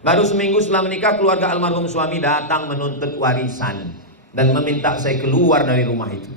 Baru seminggu setelah menikah, keluarga almarhum suami datang menuntut warisan dan meminta saya keluar dari rumah itu.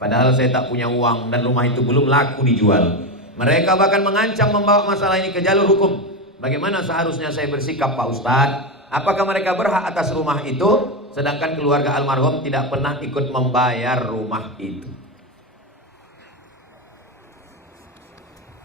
Padahal saya tak punya uang dan rumah itu belum laku dijual. Mereka bahkan mengancam membawa masalah ini ke jalur hukum. Bagaimana seharusnya saya bersikap, Pak Ustadz? Apakah mereka berhak atas rumah itu? Sedangkan keluarga almarhum tidak pernah ikut membayar rumah itu.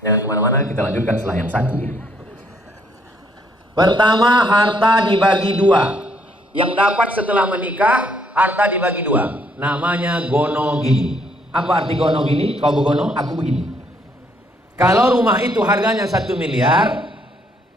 Jangan kemana-mana, kita lanjutkan setelah yang satu ini. Pertama, harta dibagi 2. Yang dapat setelah menikah, harta dibagi 2. Namanya gono gini. Apa arti gono gini? Kau begono, aku begini. Kalau rumah itu harganya 1 miliar,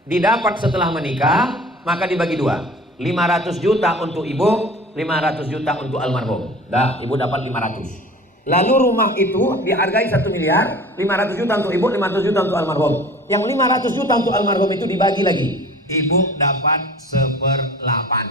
didapat setelah menikah, maka dibagi 2. 500 juta untuk ibu, 500 juta untuk almarhum. Dah, ibu dapat 500. Lalu rumah itu dihargai 1 miliar, 500 juta untuk ibu, 500 juta untuk almarhum. Yang 500 juta untuk almarhum itu dibagi lagi. Ibu dapat 1/8.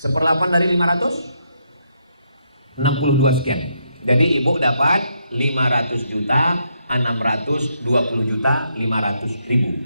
1/8 dari 500? 62 sekian. Jadi ibu dapat 500 juta, 620 juta, 500 ribu.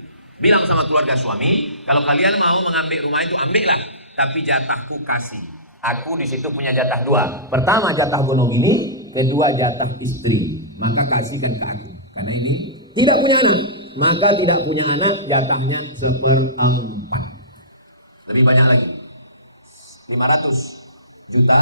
Bilang sama keluarga suami, kalau kalian mau mengambil rumah itu ambillah, tapi jatahku kasih. Aku di situ punya jatah 2. Pertama jatah gono gini, kedua jatah istri. Maka kasihkan ke aku. Karena ini tidak punya anak, maka tidak punya anak jatahnya 1/4. Lebih banyak lagi. 500 juta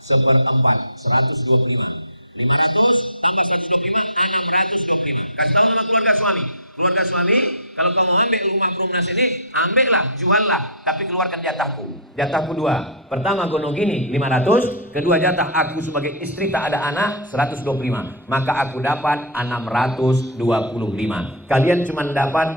1/4, 125. 500 tambah 125, 625. Kasih tahu sama keluarga suami. Keluarga suami, kalau kau mau ambil rumah perumnas ini, ambillah, juallah, tapi keluarkan jatahku. Jatahku 2. Pertama gono gini 500, kedua jatah aku sebagai istri tak ada anak 125. Maka aku dapat 625. Kalian cuma dapat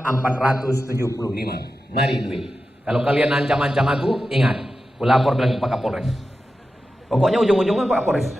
475. Mari duit. Kalau kalian ancam-ancam aku, ingat, aku lapor ke Pak Kapolres. Pokoknya ujung-ujungnya Pak Kapolres.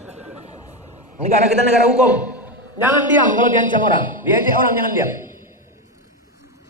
Negara kita negara hukum. Jangan diam kalau diancam orang. Diajak orang jangan diam.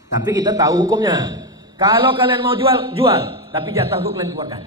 Tapi kita tahu hukumnya. Kalau kalian mau jual, jual. Tapi jatahku kalian keluarkan.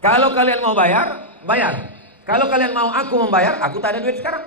Kalau kalian mau bayar, bayar. Kalau kalian mau aku membayar, aku tak ada duit sekarang.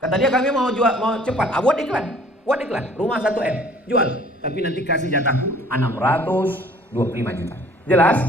Kata dia kami mau jual, mau cepat. Buat iklan. Buat iklan. Rumah 1M. Jual. Tapi nanti kasih jatahku 625 juta. Jelas?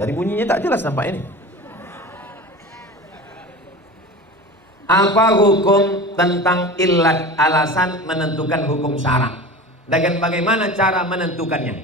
Dari bunyinya tak jelas nampak ini. Apa hukum tentang illat, alasan menentukan hukum syara? Dan bagaimana cara menentukannya?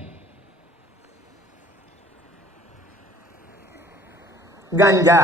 Ganja,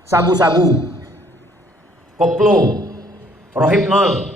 sabu-sabu, koplo, rohypnol,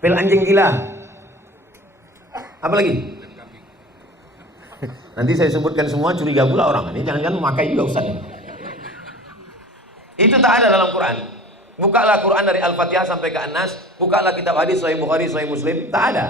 pil anjing gila. Apa lagi? Nanti saya sebutkan semua, curiga pula orang ini, jangan-jangan memakai juga Ustaz. Itu tak ada dalam Quran. Bukalah Quran dari Al-Fatihah sampai ke An-Nas, bukalah kitab hadis Sahih Bukhari, Sahih Muslim, tak ada.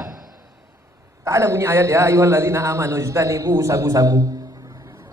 Tak ada bunyi ayat ya ayyuhalladzina amanu ijtanibu sabu-sabu.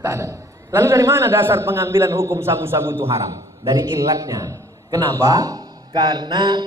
Tak ada. Lalu dari mana dasar pengambilan hukum sabu-sabu itu haram? Dari illatnya. Kenapa? Karena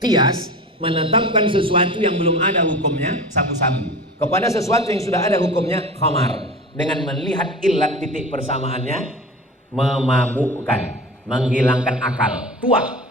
qiyas menetapkan sesuatu yang belum ada hukumnya sabu-sabu kepada sesuatu yang sudah ada hukumnya khamar, dengan melihat illat titik persamaannya, memabukkan, menghilangkan akal, tua.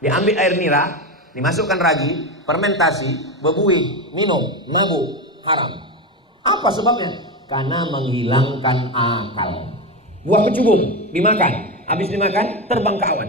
Diambil air nira, dimasukkan ragi, fermentasi, bebuih, minum, mabuk, haram. Apa sebabnya? Karena menghilangkan akal. Buah kecubung dimakan, habis dimakan terbang ke awan.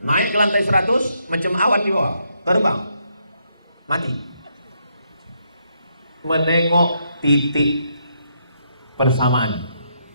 Naik ke lantai 100, macam awan di bawah, terbang, mati. Menengok titik persamaan,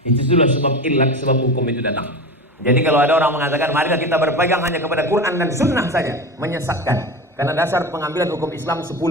itu itulah sebab illat, sebab hukum itu datang. Jadi kalau ada orang mengatakan marilah kita berpegang hanya kepada Quran dan Sunnah saja, menyesatkan. Karena dasar pengambilan hukum Islam 10,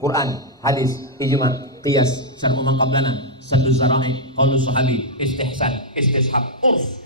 Quran, hadis, ijma, qiyas, syar'u man qablana, saddu zara'i, qaulus sahabi, istihsan, istishab, urf.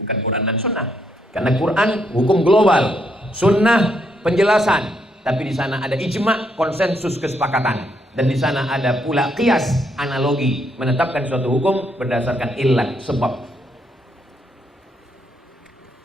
Bukan Quran dan Sunnah. Karena Quran hukum global, Sunnah penjelasan, tapi di sana ada ijma, konsensus kesepakatan, dan di sana ada pula qiyas, analogi, menetapkan suatu hukum berdasarkan illat, sebab.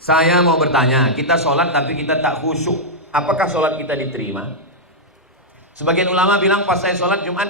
Saya mau bertanya, kita sholat tapi kita tak khusyuk, apakah sholat kita diterima? Sebagian ulama bilang pas saya sholat Jumat,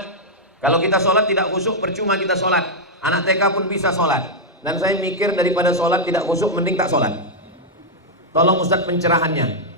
kalau kita sholat tidak khusyuk percuma kita sholat. Anak TK pun bisa sholat. Dan saya mikir daripada sholat tidak khusyuk mending tak sholat. Tolong Ustadz pencerahannya.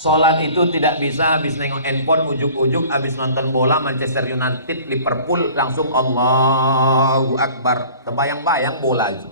Sholat itu tidak bisa habis nengok handphone ujuk-ujuk, habis nonton bola Manchester United, Liverpool langsung Allahu Akbar, terbayang-bayang bola itu.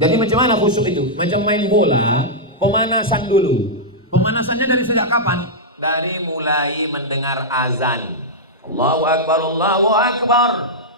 Jadi macam mana khusyuk itu? Macam main bola, pemanasan dulu. Pemanasannya dari sejak kapan? Dari mulai mendengar azan. Allahu Akbar, Allahu Akbar,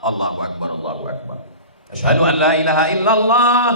Allahu Akbar, Allahu Akbar. Asyhadu an la ilaha illallah,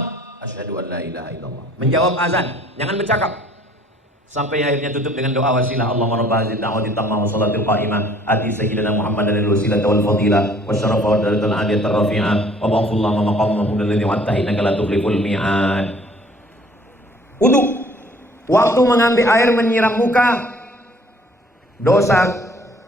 asyhadu an la ilaha illallah. Menjawab azan, jangan bercakap. Sampai akhirnya tutup dengan doa wasilah. Allahumma rabb hadhihi da'wati tammah wa salatil qa'imah ati sayyidina Muhammadan al-wasilah wal fadilah wasyarafa wa darajatal 'aliyatar rafi'ah wa ba'athullahu maqamahu alladhi wa'ata innaka la tukhliful mi'ad. Wudu. Waktu mengambil air menyiram muka, dosa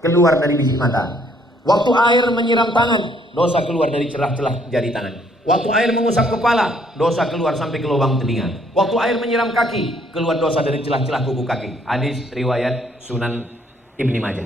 keluar dari biji mata. Waktu air menyiram tangan, dosa keluar dari celah-celah jari tangan. Waktu air mengusap kepala, dosa keluar sampai ke lubang telinga. Waktu air menyiram kaki, keluar dosa dari celah-celah kuku kaki. Hadis riwayat Sunan Ibni Majah.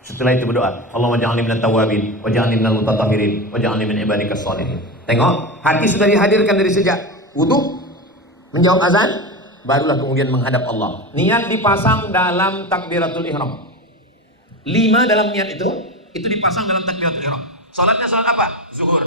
Setelah itu berdoa, Allahumma ja'alni minat tawabin, wa ja'alni minal mutatahhirin, wa ja'alni min ibadikas shalihin. Tengok, hati sudah dihadirkan dari sejak wudu, menjawab azan, barulah kemudian menghadap Allah. Niat dipasang dalam takbiratul ihram. 5 dalam niat itu dipasang dalam takbiratul ihram. Salatnya salat apa? Zuhur.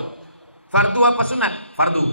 Fardu apa sunat? Fardu.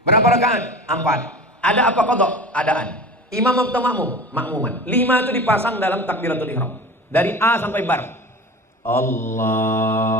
Berapa rakaat? 4. Ada apa qadha? Adaan. Imam atau makmum? Makmuman. 5 itu dipasang dalam takbiratul ihram. Dari A sampai bar. Allahu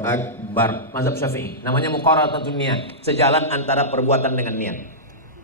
Akbar. Mazhab Syafi'i. Namanya muqaratatun niyat. Sejalan antara perbuatan dengan niat.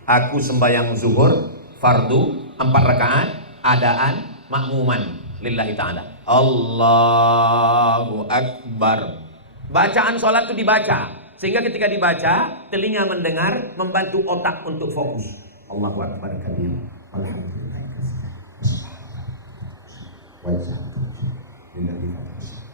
Aku sembahyang zuhur, fardu, 4 rakaat, adaan, makmuman. Lillahi ta'ala. Allahu Akbar. Bacaan sholat itu dibaca, sehingga ketika dibaca telinga mendengar, membantu otak untuk fokus. Allahu Akbar kabir. Alhamdulillah.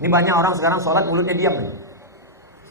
Ini banyak orang sekarang sholat mulutnya diam.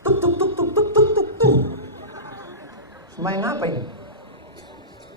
Tuk tuk tuk tuk tuk tuk tuk tuk. Sembahyang apa ini?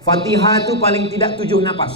Fatihah itu paling tidak 7 napas.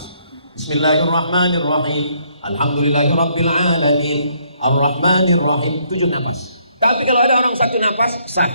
Bismillahirrahmanirrahim. Alhamdulillahirabbil alamin. Ar-Rahmanirrahim. 7 napas. Tapi kalau ada orang 1 napas, sah.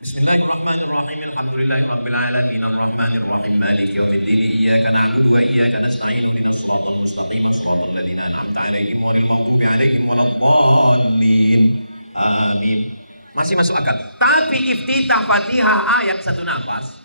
Bismillahirrahmanirrahim. Alhamdulillahirabbil alamin. Ar-Rahmanirrahim. Maliki yaumiddin. Iyyaka na'budu wa iyyaka nasta'in. Ihdinas siratal mustaqim. Shiratal ladzina an'amta 'alaihim ghairil maghdubi 'alaihim waladdallin. Amin. Masih masuk akal. Tapi iftitah Fatihah ayat 1 napas.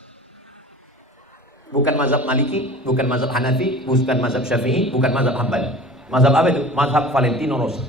Bukan mazhab Maliki, bukan mazhab Hanafi, bukan mazhab Syafi'i, bukan mazhab Hambali. Mazhab apa itu? Mazhab Valentino Rossi.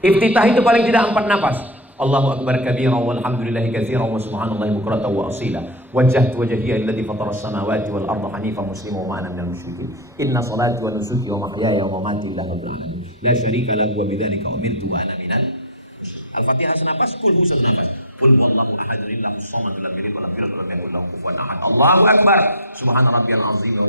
Iftitah itu paling tidak 4 napas. Allahu akbar kabira walhamdulillahi katsira wa subhanallahi bukratan wa asila. Wajjahtu wajhiya alladhi fatara as-samawati wal arda hanifan musliman wa ma ana minal musyrikin. Inna salati wa nusuki wa mahyaya wa mamati lillahi rabbil alamin. La syarika lahu wa bidzalika umirtu wa ana minal muslimin. Al-Fatihah senafas, qul hu senafas. Qul huwallahu ahad, Allahus samad, lam yalid wa lam yulad wa lam yakul lahu kufuwan ahad. Allahu akbar. Subhana rabbiyal azim wa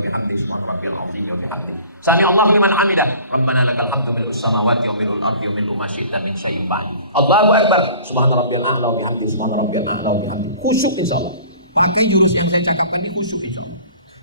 bihamdihi, subhana rabbiyal azim wa bihamdihi. Sami Allahu liman hamidah. Rabbana lakal hamdu mil'us samawati wa mil'ul ardi wa mil'u ma syi'ta min syai'in ba'd. Allahu akbar. Subhana rabbiyal a'la wa bihamdihi, subhana rabbiyal a'la wa bihamdihi. Khusyuk insyaallah. Pakai jurus yang saya cakapkan ini khusyuk insyaallah.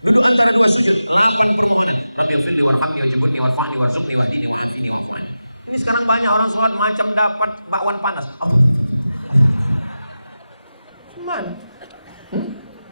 Berdoa antara dua sujud, 8 permohonan. Rabbighfirli warhamni wajibni warfa'ni warzuqni wahdini wa'afini wa'afani. Ini sekarang banyak orang sholat macam dapat bakwan panas. Cuman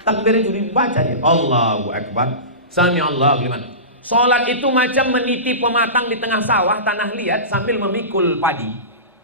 takbir itu dibaca dia. Allahu akbar. Sami Allahu liman. Salat itu macam meniti pematang di tengah sawah tanah liat sambil memikul padi.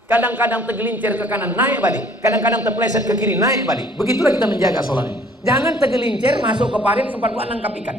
Kadang-kadang tergelincir ke kanan naik balik, kadang-kadang terpeleset ke kiri naik balik. Begitulah kita menjaga salat ini. Jangan tergelincir masuk ke parit sempat buat nangkap ikan.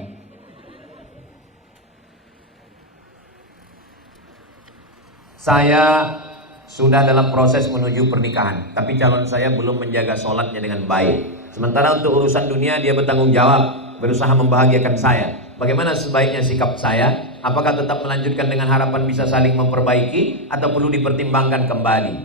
Saya sudah dalam proses menuju pernikahan, tapi calon saya belum menjaga sholatnya dengan baik. Sementara untuk urusan dunia dia bertanggung jawab, berusaha membahagiakan saya. Bagaimana sebaiknya sikap saya? Apakah tetap melanjutkan dengan harapan bisa saling memperbaiki atau perlu dipertimbangkan kembali?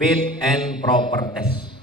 Fit and proper test.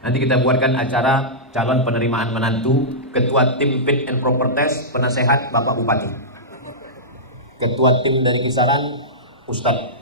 Nanti kita buatkan acara calon penerimaan menantu, ketua tim fit and proper test, penasehat Bapak Bupati, ketua tim dari Kisaran Ustadz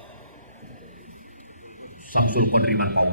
Samsul Penerimaan Paul,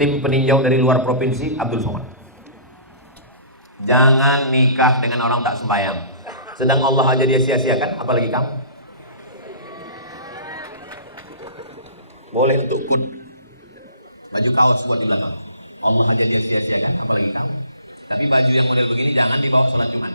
tim peninjau dari luar provinsi Abdul Somad. Jangan nikah dengan orang tak sembahyang. Sedang Allah aja dia sia-siakan, apalagi kamu. Boleh untuk ikut baju kaos buat di belakang, Allah aja dia sia-siakan, apalagi kamu. Tapi baju yang model begini jangan dibawa sholat Jumat.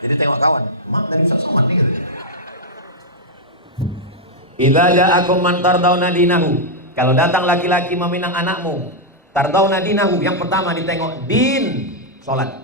Jadi tengok kawan, mak dari Ustaz Somad nih. Idza ja'akum man tardawna dinahu. Kalau datang laki-laki meminang anakmu, tardawna dinahu, yang pertama ditengok din, salat.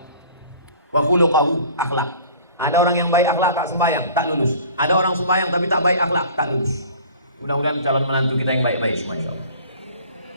Wa khuluquhu, akhlak. Ada orang yang baik akhlak tak sembahyang, tak lulus. Ada orang sembahyang tapi tak baik akhlak, tak lulus. Mudah-mudahan calon menantu kita yang baik-baik semua insyaallah.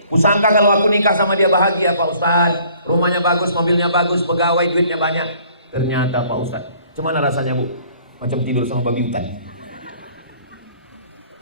Kusangka kalau aku nikah sama dia bahagia Pak Ustaz, rumahnya bagus, mobilnya bagus, pegawai, duitnya banyak. Ternyata Pak Ustaz, cuman rasanya Bu, macam tidur sama babi hutan.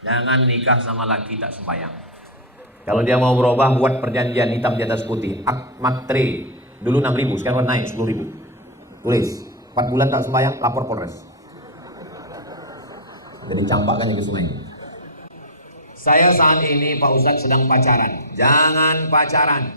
Jangan nikah sama laki tak sembahyang. Kalau dia mau berubah, buat perjanjian hitam di atas putih. Akmatre, dulu 6.000, sekarang naik 10.000. Tulis, 4 bulan tak sembahyang, lapor Polres. Jadi campakkan itu sungai. Saya saat ini Pak Ustadz sedang pacaran. Jangan pacaran.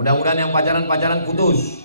Mudah-mudahan yang pacaran putus.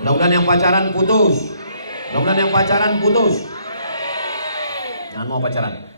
Mudah-mudahan yang pacaran putus. Mudah-mudahan yang pacaran putus. Jangan mau pacaran.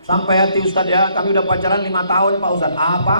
Sampai hati Ustadz ya, kami udah pacaran 5 tahun Pak Ustadz. Apa?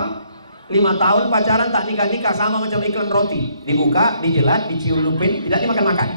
5 tahun pacaran tak nikah-nikah, sama macam iklan roti. Dibuka, dijelat, dicium-lupin, tidak dimakan-makan.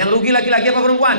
Yang rugi laki-laki apa perempuan?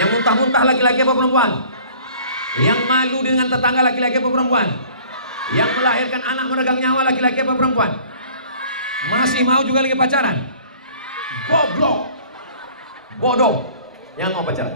Yang muntah-muntah laki-laki apa perempuan? Yang malu dengan tetangga laki-laki apa perempuan? Yang melahirkan anak meregang nyawa laki-laki apa perempuan? Masih mau juga lagi pacaran? Goblok, bodoh. Yang mau pacaran.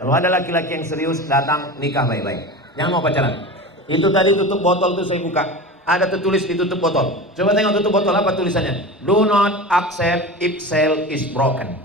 Kalau ada laki-laki yang serius datang nikah baik-baik. Jangan mau pacaran. Itu tadi tutup botol tuh saya buka. Ada tertulis di tutup botol. Coba tengok tutup botol apa tulisannya? Do not accept if cell is broken.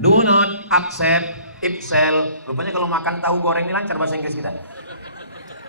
Do not accept if cell. Rupanya kalau makan tahu goreng ini lancar bahasa Inggris kita.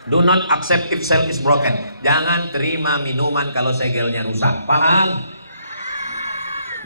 Do not accept if cell is broken. Jangan terima minuman kalau segelnya rusak. Paham?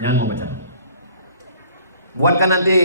Jangan mau pacaran. Buatkan nanti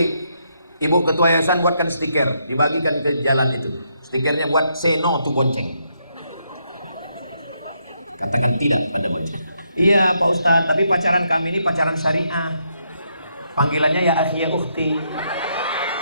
Ibu Ketua Yayasan buatkan stiker, dibagikan ke jalan itu. Stikernya buat say no to bonceng. Katakan tidak pada bonceng. Iya Pak Ustadz, tapi pacaran kami ini pacaran syariah. Panggilannya ya akhi ya ukhti.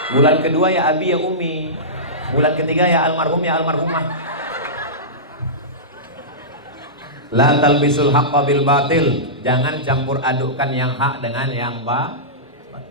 Bulan kedua ya abi ya umi. Bulan ketiga ya almarhum ya almarhumah. La talbisul haqqa bil batil. Jangan campur adukkan yang hak dengan yang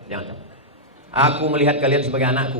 jangan campur. Aku melihat kalian sebagai anakku.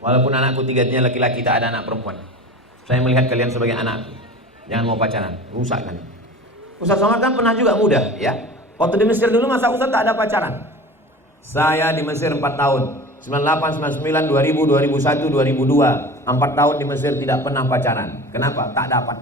Walaupun anakku tiganya laki-laki, tak ada anak perempuan. Saya melihat kalian sebagai anakku. Jangan mau pacaran, rusak kan. Ustaz Somad kan pernah juga muda ya. Waktu di Mesir dulu masa Ustaz tak ada pacaran. Saya di Mesir 4 tahun. 98, 99, 2000, 2001, 2002. 4 tahun di Mesir tidak pernah pacaran. Kenapa? Tak dapat.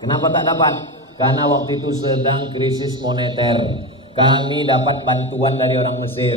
Kenapa tak dapat? Karena waktu itu sedang krisis moneter. Kami dapat bantuan dari orang Mesir.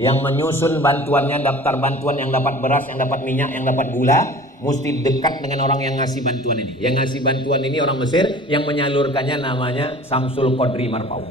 Yang menyusun bantuannya, daftar bantuan yang dapat beras, yang dapat minyak, yang dapat gula, mesti dekat dengan orang yang ngasih bantuan ini. Yang ngasih bantuan ini orang Mesir, yang menyalurkannya namanya Samsul Qadri Marpau.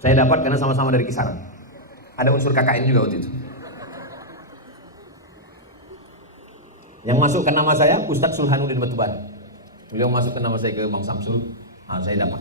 Saya dapat karena sama-sama dari Kisaran. Ada unsur KKN juga waktu itu. Yang masuk ke nama saya Ustadz Sulhanuddin Batubar. Beliau masuk ke nama saya ke Bang Samsul. Saya dapat.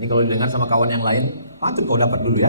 Ini kalau didengar sama kawan yang lain, patut kau dapat dulu ya.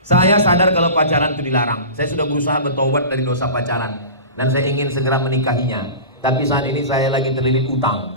Saya sadar kalau pacaran itu dilarang. Saya sudah berusaha bertobat dari dosa pacaran dan saya ingin segera menikahinya. Tapi saat ini saya lagi terlilit utang.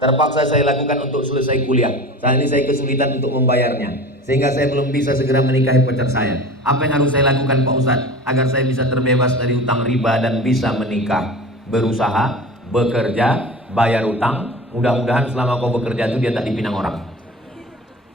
Terpaksa saya lakukan untuk selesai kuliah. Saat ini saya kesulitan untuk membayarnya, sehingga saya belum bisa segera menikahi pacar saya. Apa yang harus saya lakukan Pak Ustadz agar saya bisa terbebas dari utang riba dan bisa menikah? Berusaha, bekerja, bayar utang. Mudah-mudahan selama kau bekerja itu dia tak dipinang orang.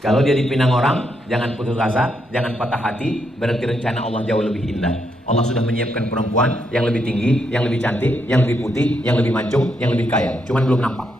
Kalau dia dipinang orang, jangan putus asa, jangan patah hati. Berarti rencana Allah jauh lebih indah. Allah sudah menyiapkan perempuan yang lebih tinggi, yang lebih cantik, yang lebih putih, yang lebih mancung, yang lebih kaya. Cuman belum nampak.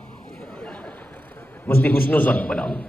Mesti husnuzon kepada Allah.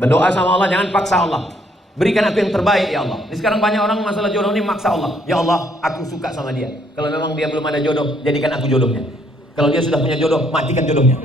Berdoa sama Allah, jangan paksa Allah. Berikan aku yang terbaik ya Allah. Ini sekarang banyak orang masalah jodoh ini maksa Allah. Ya Allah, aku suka sama dia. Kalau memang dia belum ada jodoh, jadikan aku jodohnya. Kalau dia sudah punya jodoh, matikan jodohnya.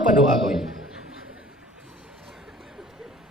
Apa doa kau ini?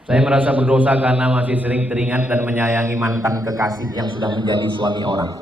Saya merasa berdosa karena masih sering teringat dan menyayangi mantan kekasih yang sudah menjadi suami orang.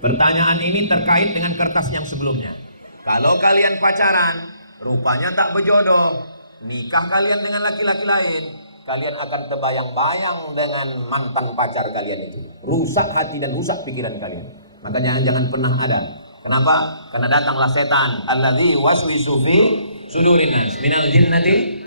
Pertanyaan ini terkait dengan kertas yang sebelumnya. Kalau kalian pacaran, rupanya tak berjodoh, nikah kalian dengan laki-laki lain, kalian akan terbayang-bayang dengan mantan pacar kalian itu. Rusak hati dan rusak pikiran kalian. Makanya jangan pernah ada. Kenapa? Karena datanglah setan. Alladzi waswisu fi sudurin nas minal jinnati.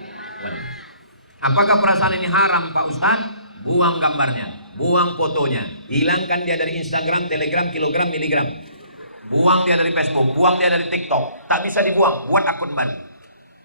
Apakah perasaan ini haram Pak Ustaz? Buang gambarnya, buang fotonya, hilangkan dia dari Instagram, Telegram, kilogram, miligram. Buang dia dari Facebook, buang dia dari TikTok. Tak bisa dibuang, buat akun baru.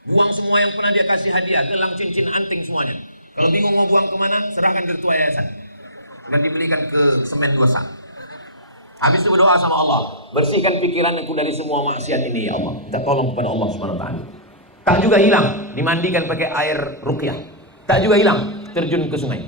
Buang semua yang pernah dia kasih hadiah, gelang, cincin, anting semuanya. Kalau bingung mau buang kemana, serahkan ke ketua yayasan. Dan dibelikan ke semen 2 sak. Habis itu berdoa sama Allah, bersihkan pikiranku dari semua maksiat ini ya Allah. Minta tolong kepada Allah Subhanahu wa taala. Tak juga hilang, dimandikan pakai air ruqyah. Tak juga hilang, terjun ke sungai.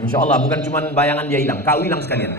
Insya Allah bukan cuma bayangan dia hilang, kau hilang sekalian.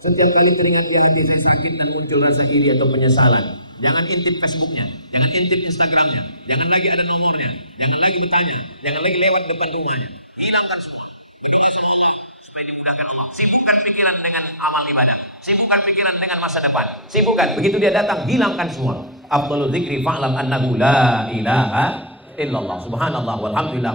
Setiap kali teringat hati saya sakit dan muncul rasa iri atau penyesalan, jangan intip Facebooknya, jangan intip Instagramnya, jangan lagi ada nomornya, jangan lagi bertanya, jangan lagi lewat depan rumahnya. Hilangkan semua. Begitu sama Allah supaya dimudahkan Allah. Sibukkan pikiran dengan amal ibadah, sibukkan pikiran dengan masa depan, sibukkan. Begitu dia datang, hilangkan semua. Afdhalul dzikri fa'lam annahu la ilaha illallah, subhanallah, walhamdulillah,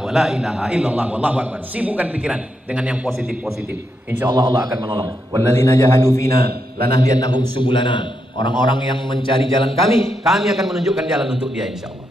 wa la ilaha illallah, wallahu akbar. Sibukkan pikiran dengan yang positif-positif. Insya Allah Allah akan menolong. Walladzina jahadu fina lanahdiyannahum subulana. Orang-orang yang mencari jalan kami akan menunjukkan jalan untuk dia insya Allah.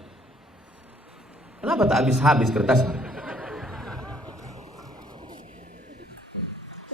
Kenapa tak habis-habis kertasnya?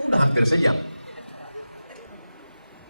Sudah hampir sejam.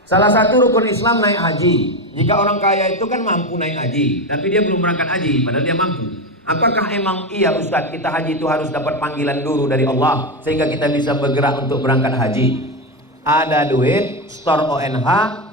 Salah satu rukun Islam naik haji. Jika orang kaya itu kan mampu naik haji, tapi dia belum berangkat haji, padahal dia mampu. Apakah emang iya Ustadz kita haji itu harus dapat panggilan dulu dari Allah sehingga kita bisa bergerak untuk berangkat haji? Ada duit, store ONH,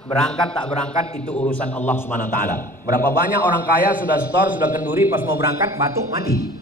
berangkat tak berangkat itu urusan Allah Subhanahu wa taala. Berapa banyak orang kaya sudah store, sudah kenduri, pas mau berangkat batuk mati.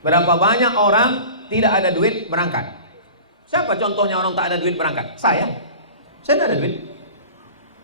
Berapa banyak orang tidak ada duit berangkat. Siapa contohnya orang tak ada duit berangkat? Saya tak ada duit.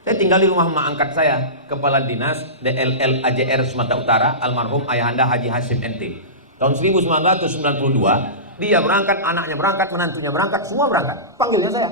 Saya tinggal di rumah mak angkat saya, Kepala Dinas DLL AJR Sumatera Utara, almarhum Ayahanda Haji Hashim NT. Tahun 1992, dia berangkat, anaknya berangkat, menantunya berangkat, semua berangkat. Panggilnya saya,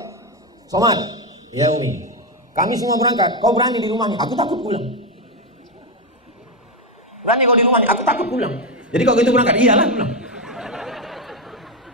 Somad, ya Umi, kami semua berangkat, kau berani di rumahnya? Aku takut pulang. Berani kau di rumahnya? Aku takut pulang. Jadi kalau gitu berangkat? Iyalah pulang.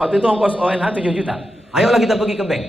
Waktu itu ongkos ONH 7 juta. Ayolah kita pergi ke bank,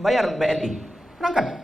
bayar BNI, berangkat.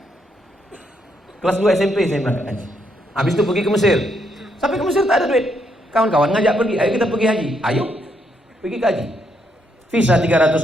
Kelas 2 SMP saya berangkat haji. Habis itu pergi ke Mesir. Sampai ke Mesir tak ada duit. Kawan-kawan ngajak pergi, ayo kita pergi haji. Ayo, pergi ke haji. Visa $300,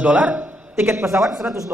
tiket pesawat $100.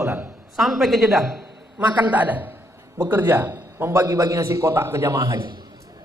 Sampai ke Jeddah, makan tak ada. Bekerja, membagi-bagi nasi kotak ke jamaah haji.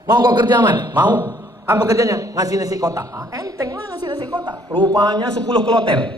Mau kau kerja man? Mau. Apa kerjanya? Ngasih nasi kotak. Enteng lah ngasih nasi kotak. Rupanya 10 kloter.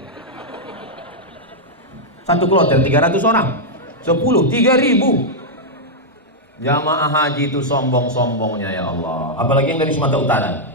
Satu kloter 300 orang. 10, 3.000. Jamaah haji itu sombong-sombongnya ya Allah. Apalagi yang dari Sumatera Utara.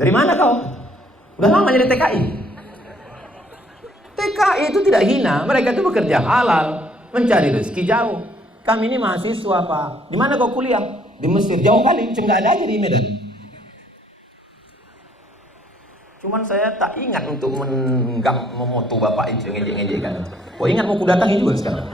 Dari mana kau? Udah lama jadi TKI. TKI itu tidak hina. Mereka itu bekerja halal, mencari rezeki jauh. Kami ini mahasiswa Pak. Di mana kau kuliah? Di Mesir. Jauh kali. Nggak ada aja di Medan. Cuman saya tak ingat untuk memoto bapak itu yang ngejek-ngejekkan. Kok ingat mau ku datangi juga sekarang.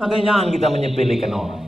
Makanya jangan kita menyepelekan orang.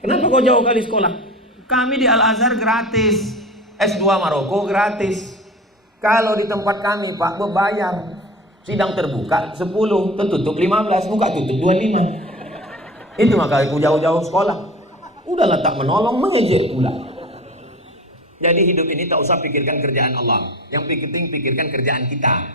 Kenapa kau jauh kali sekolah? Kami di Al-Azhar gratis. S2 Maroko gratis. Kalau di tempat kami Pak berbayar. Sidang terbuka 10, tertutup 15, buka tutup 25. Itu maka aku jauh-jauh sekolah. Udahlah tak menolong, mengejek pula. Jadi hidup ini tak usah pikirkan kerjaan Allah. Yang pikirkan kerjaan kita.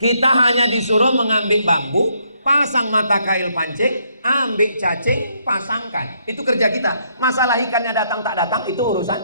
Kita hanya disuruh mengambil bambu, pasang mata kail pancing, ambil cacing, pasangkan. Itu kerja kita. Masalah ikannya datang tak datang itu urusan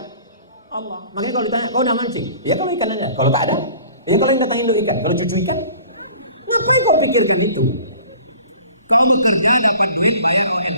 Allah. Makanya kalau ditanya, kau udah mancing? Ya kalau ikan ada. Kalau tak ada, ya kalau yang datangin ikan. Kalau cucu ikan, ngapain kau pikirkan itu? Kau bekerja dapat duit, bayar kawin.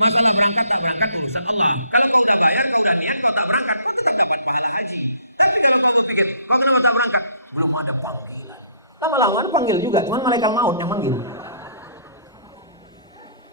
Masalah berangkat tak berangkat urusan Allah. Kalau kau udah bayar, kau udah niat, kau tak berangkat, kau tidak dapat pahala haji. Tapi kalau kau pikir, kau kenapa tak berangkat? Belum ada panggilan. Lama-lama panggil juga, cuman malaikat maut yang manggil.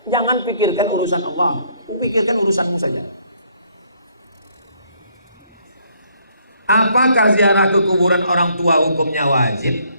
Jangan pikirkan urusan Allah, pikirkan urusanmu saja. Apakah ziarah ke kuburan orang tua hukumnya wajib?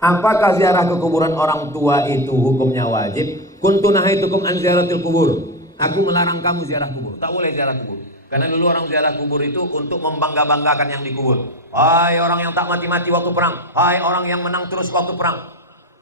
Apakah ziarah ke kuburan orang tua itu hukumnya wajib? Kuntu nahaitukum an ziaratil kubur. Aku melarang kamu ziarah kubur. Tak boleh ziarah kubur. Karena dulu orang ziarah kubur itu untuk membangga-banggakan yang dikubur. Hai orang yang tak mati-mati waktu perang. Hai orang yang menang terus waktu perang.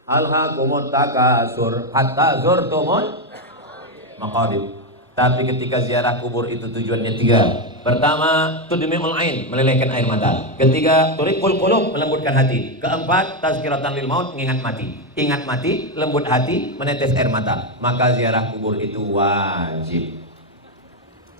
Alhaakumut takasur hatta zurtumul maqabir. Tapi ketika ziarah kubur itu tujuannya 3. Pertama, tudmi'ul ain, melelehkan air mata. Ketiga, turiqul qulub, melembutkan hati. Keempat, tazkiratan lil maut, mengingat mati. Ingat mati, lembut hati, menetes air mata. Maka ziarah kubur itu wajib.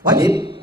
Wajib.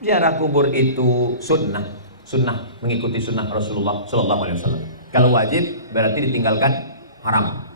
Ziarah kubur itu sunnah. Sunnah, mengikuti sunnah Rasulullah SAW. Kalau wajib berarti ditinggalkan haram.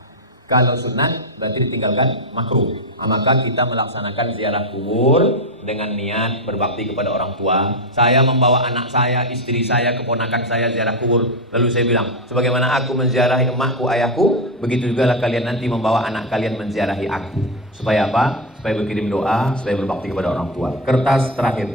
Kalau sunnah berarti ditinggalkan makruh. Maka kita melaksanakan ziarah kubur dengan niat berbakti kepada orang tua. Saya membawa anak saya, istri saya, keponakan saya ziarah kubur. Lalu saya bilang, sebagaimana aku menziarahi emakku, ayahku, begitu juga lah kalian nanti membawa anak kalian menziarahi aku. Supaya apa? Supaya berkirim doa, supaya berbakti kepada orang tua. Kertas terakhir.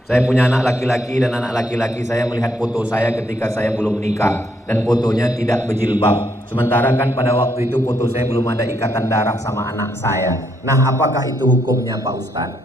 Saya punya anak laki-laki dan anak laki-laki saya melihat foto saya ketika saya belum menikah dan fotonya tidak berjilbab. Sementara kan pada waktu itu foto saya belum ada ikatan darah sama anak saya. Nah, apakah itu hukumnya Pak Ustadz?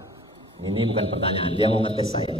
Ini bukan pertanyaan, dia mau ngetes saya.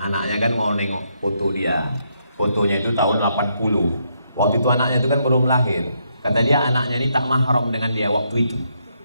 Anaknya kan mau nengok foto dia. Fotonya itu tahun 80. Waktu itu anaknya itu kan belum lahir. Kata dia anaknya ini tak mahram dengan dia waktu itu.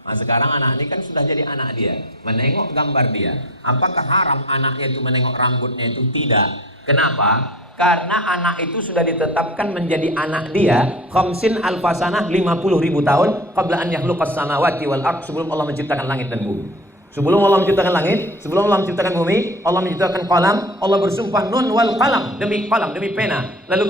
Nah sekarang anak ini kan sudah jadi anak dia, menengok gambar dia. Apakah haram anaknya itu menengok rambutnya itu? Tidak. Kenapa? Karena anak itu sudah ditetapkan menjadi anak dia khamsin alfasanah 50.000 tahun qabla an yakhluqas samawati wal ard, sebelum Allah menciptakan langit dan bumi. Sebelum Allah menciptakan langit, sebelum Allah menciptakan bumi, Allah menciptakan qalam. Allah bersumpah nun wal qalam, demi qalam, demi pena. Lalu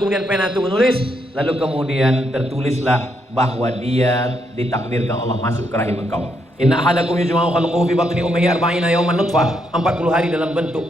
kemudian pena itu menulis, lalu kemudian tertulislah bahwa dia ditakdirkan Allah masuk ke rahim engkau. Inna ahadakum yujma'u khalquhu fi batni ummihi 40 yawman nutfah, 40 hari dalam bentuk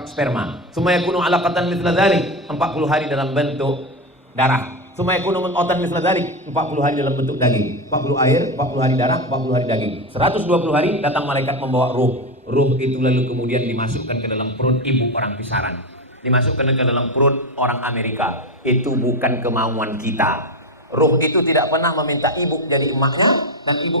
sperma. Tsumma yakunu 'alaqatan mithla dzalik, 40 hari dalam bentuk darah. Tsumma yakunu mudghatan mithla dzalik, 40 hari dalam bentuk daging. 40 air, 40 hari darah, 40 hari daging. 120 hari datang malaikat membawa ruh. Ruh itu lalu kemudian dimasukkan ke dalam perut ibu orang pisaran. Dimasukkan ke dalam perut orang Amerika. Itu bukan kemauan kita. Ruh itu tidak pernah meminta ibu jadi emaknya, dan ibu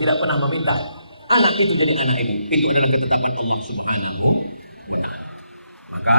tidak pernah meminta anak itu jadi anak ibu. Itu adalah ketetapan Allah Subhanahu wa ta'ala. Maka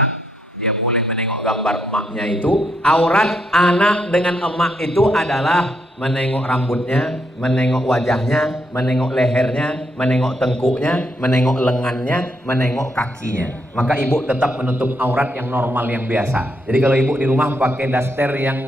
dia boleh menengok gambar emaknya itu. Aurat anak dengan emak itu adalah menengok rambutnya, menengok wajahnya, menengok lehernya, menengok tengkuknya, menengok lengannya, menengok kakinya. Maka ibu tetap menutup aurat yang normal, yang biasa. Jadi kalau ibu di rumah pakai daster yang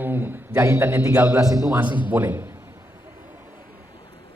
jahitannya 13 itu masih boleh.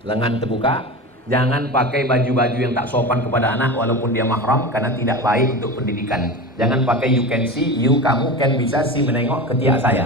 lengan terbuka. Jangan pakai baju-baju yang tak sopan kepada anak walaupun dia mahram, karena tidak baik untuk pendidikan. Jangan pakai you can see, kamu can bisa see menengok ketiak saya.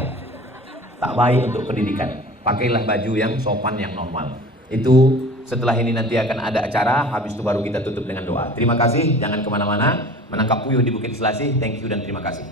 Tak baik untuk pendidikan. Pakailah baju yang sopan, yang normal. Itu setelah ini nanti akan ada acara, habis itu baru kita tutup dengan doa. Terima kasih, jangan kemana-mana. Menangkap puyuh di Bukit Selasih. Thank you dan terima kasih.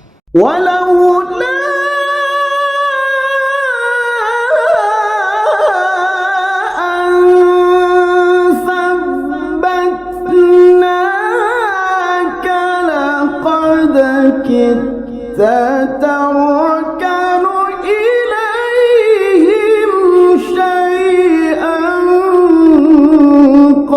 كدت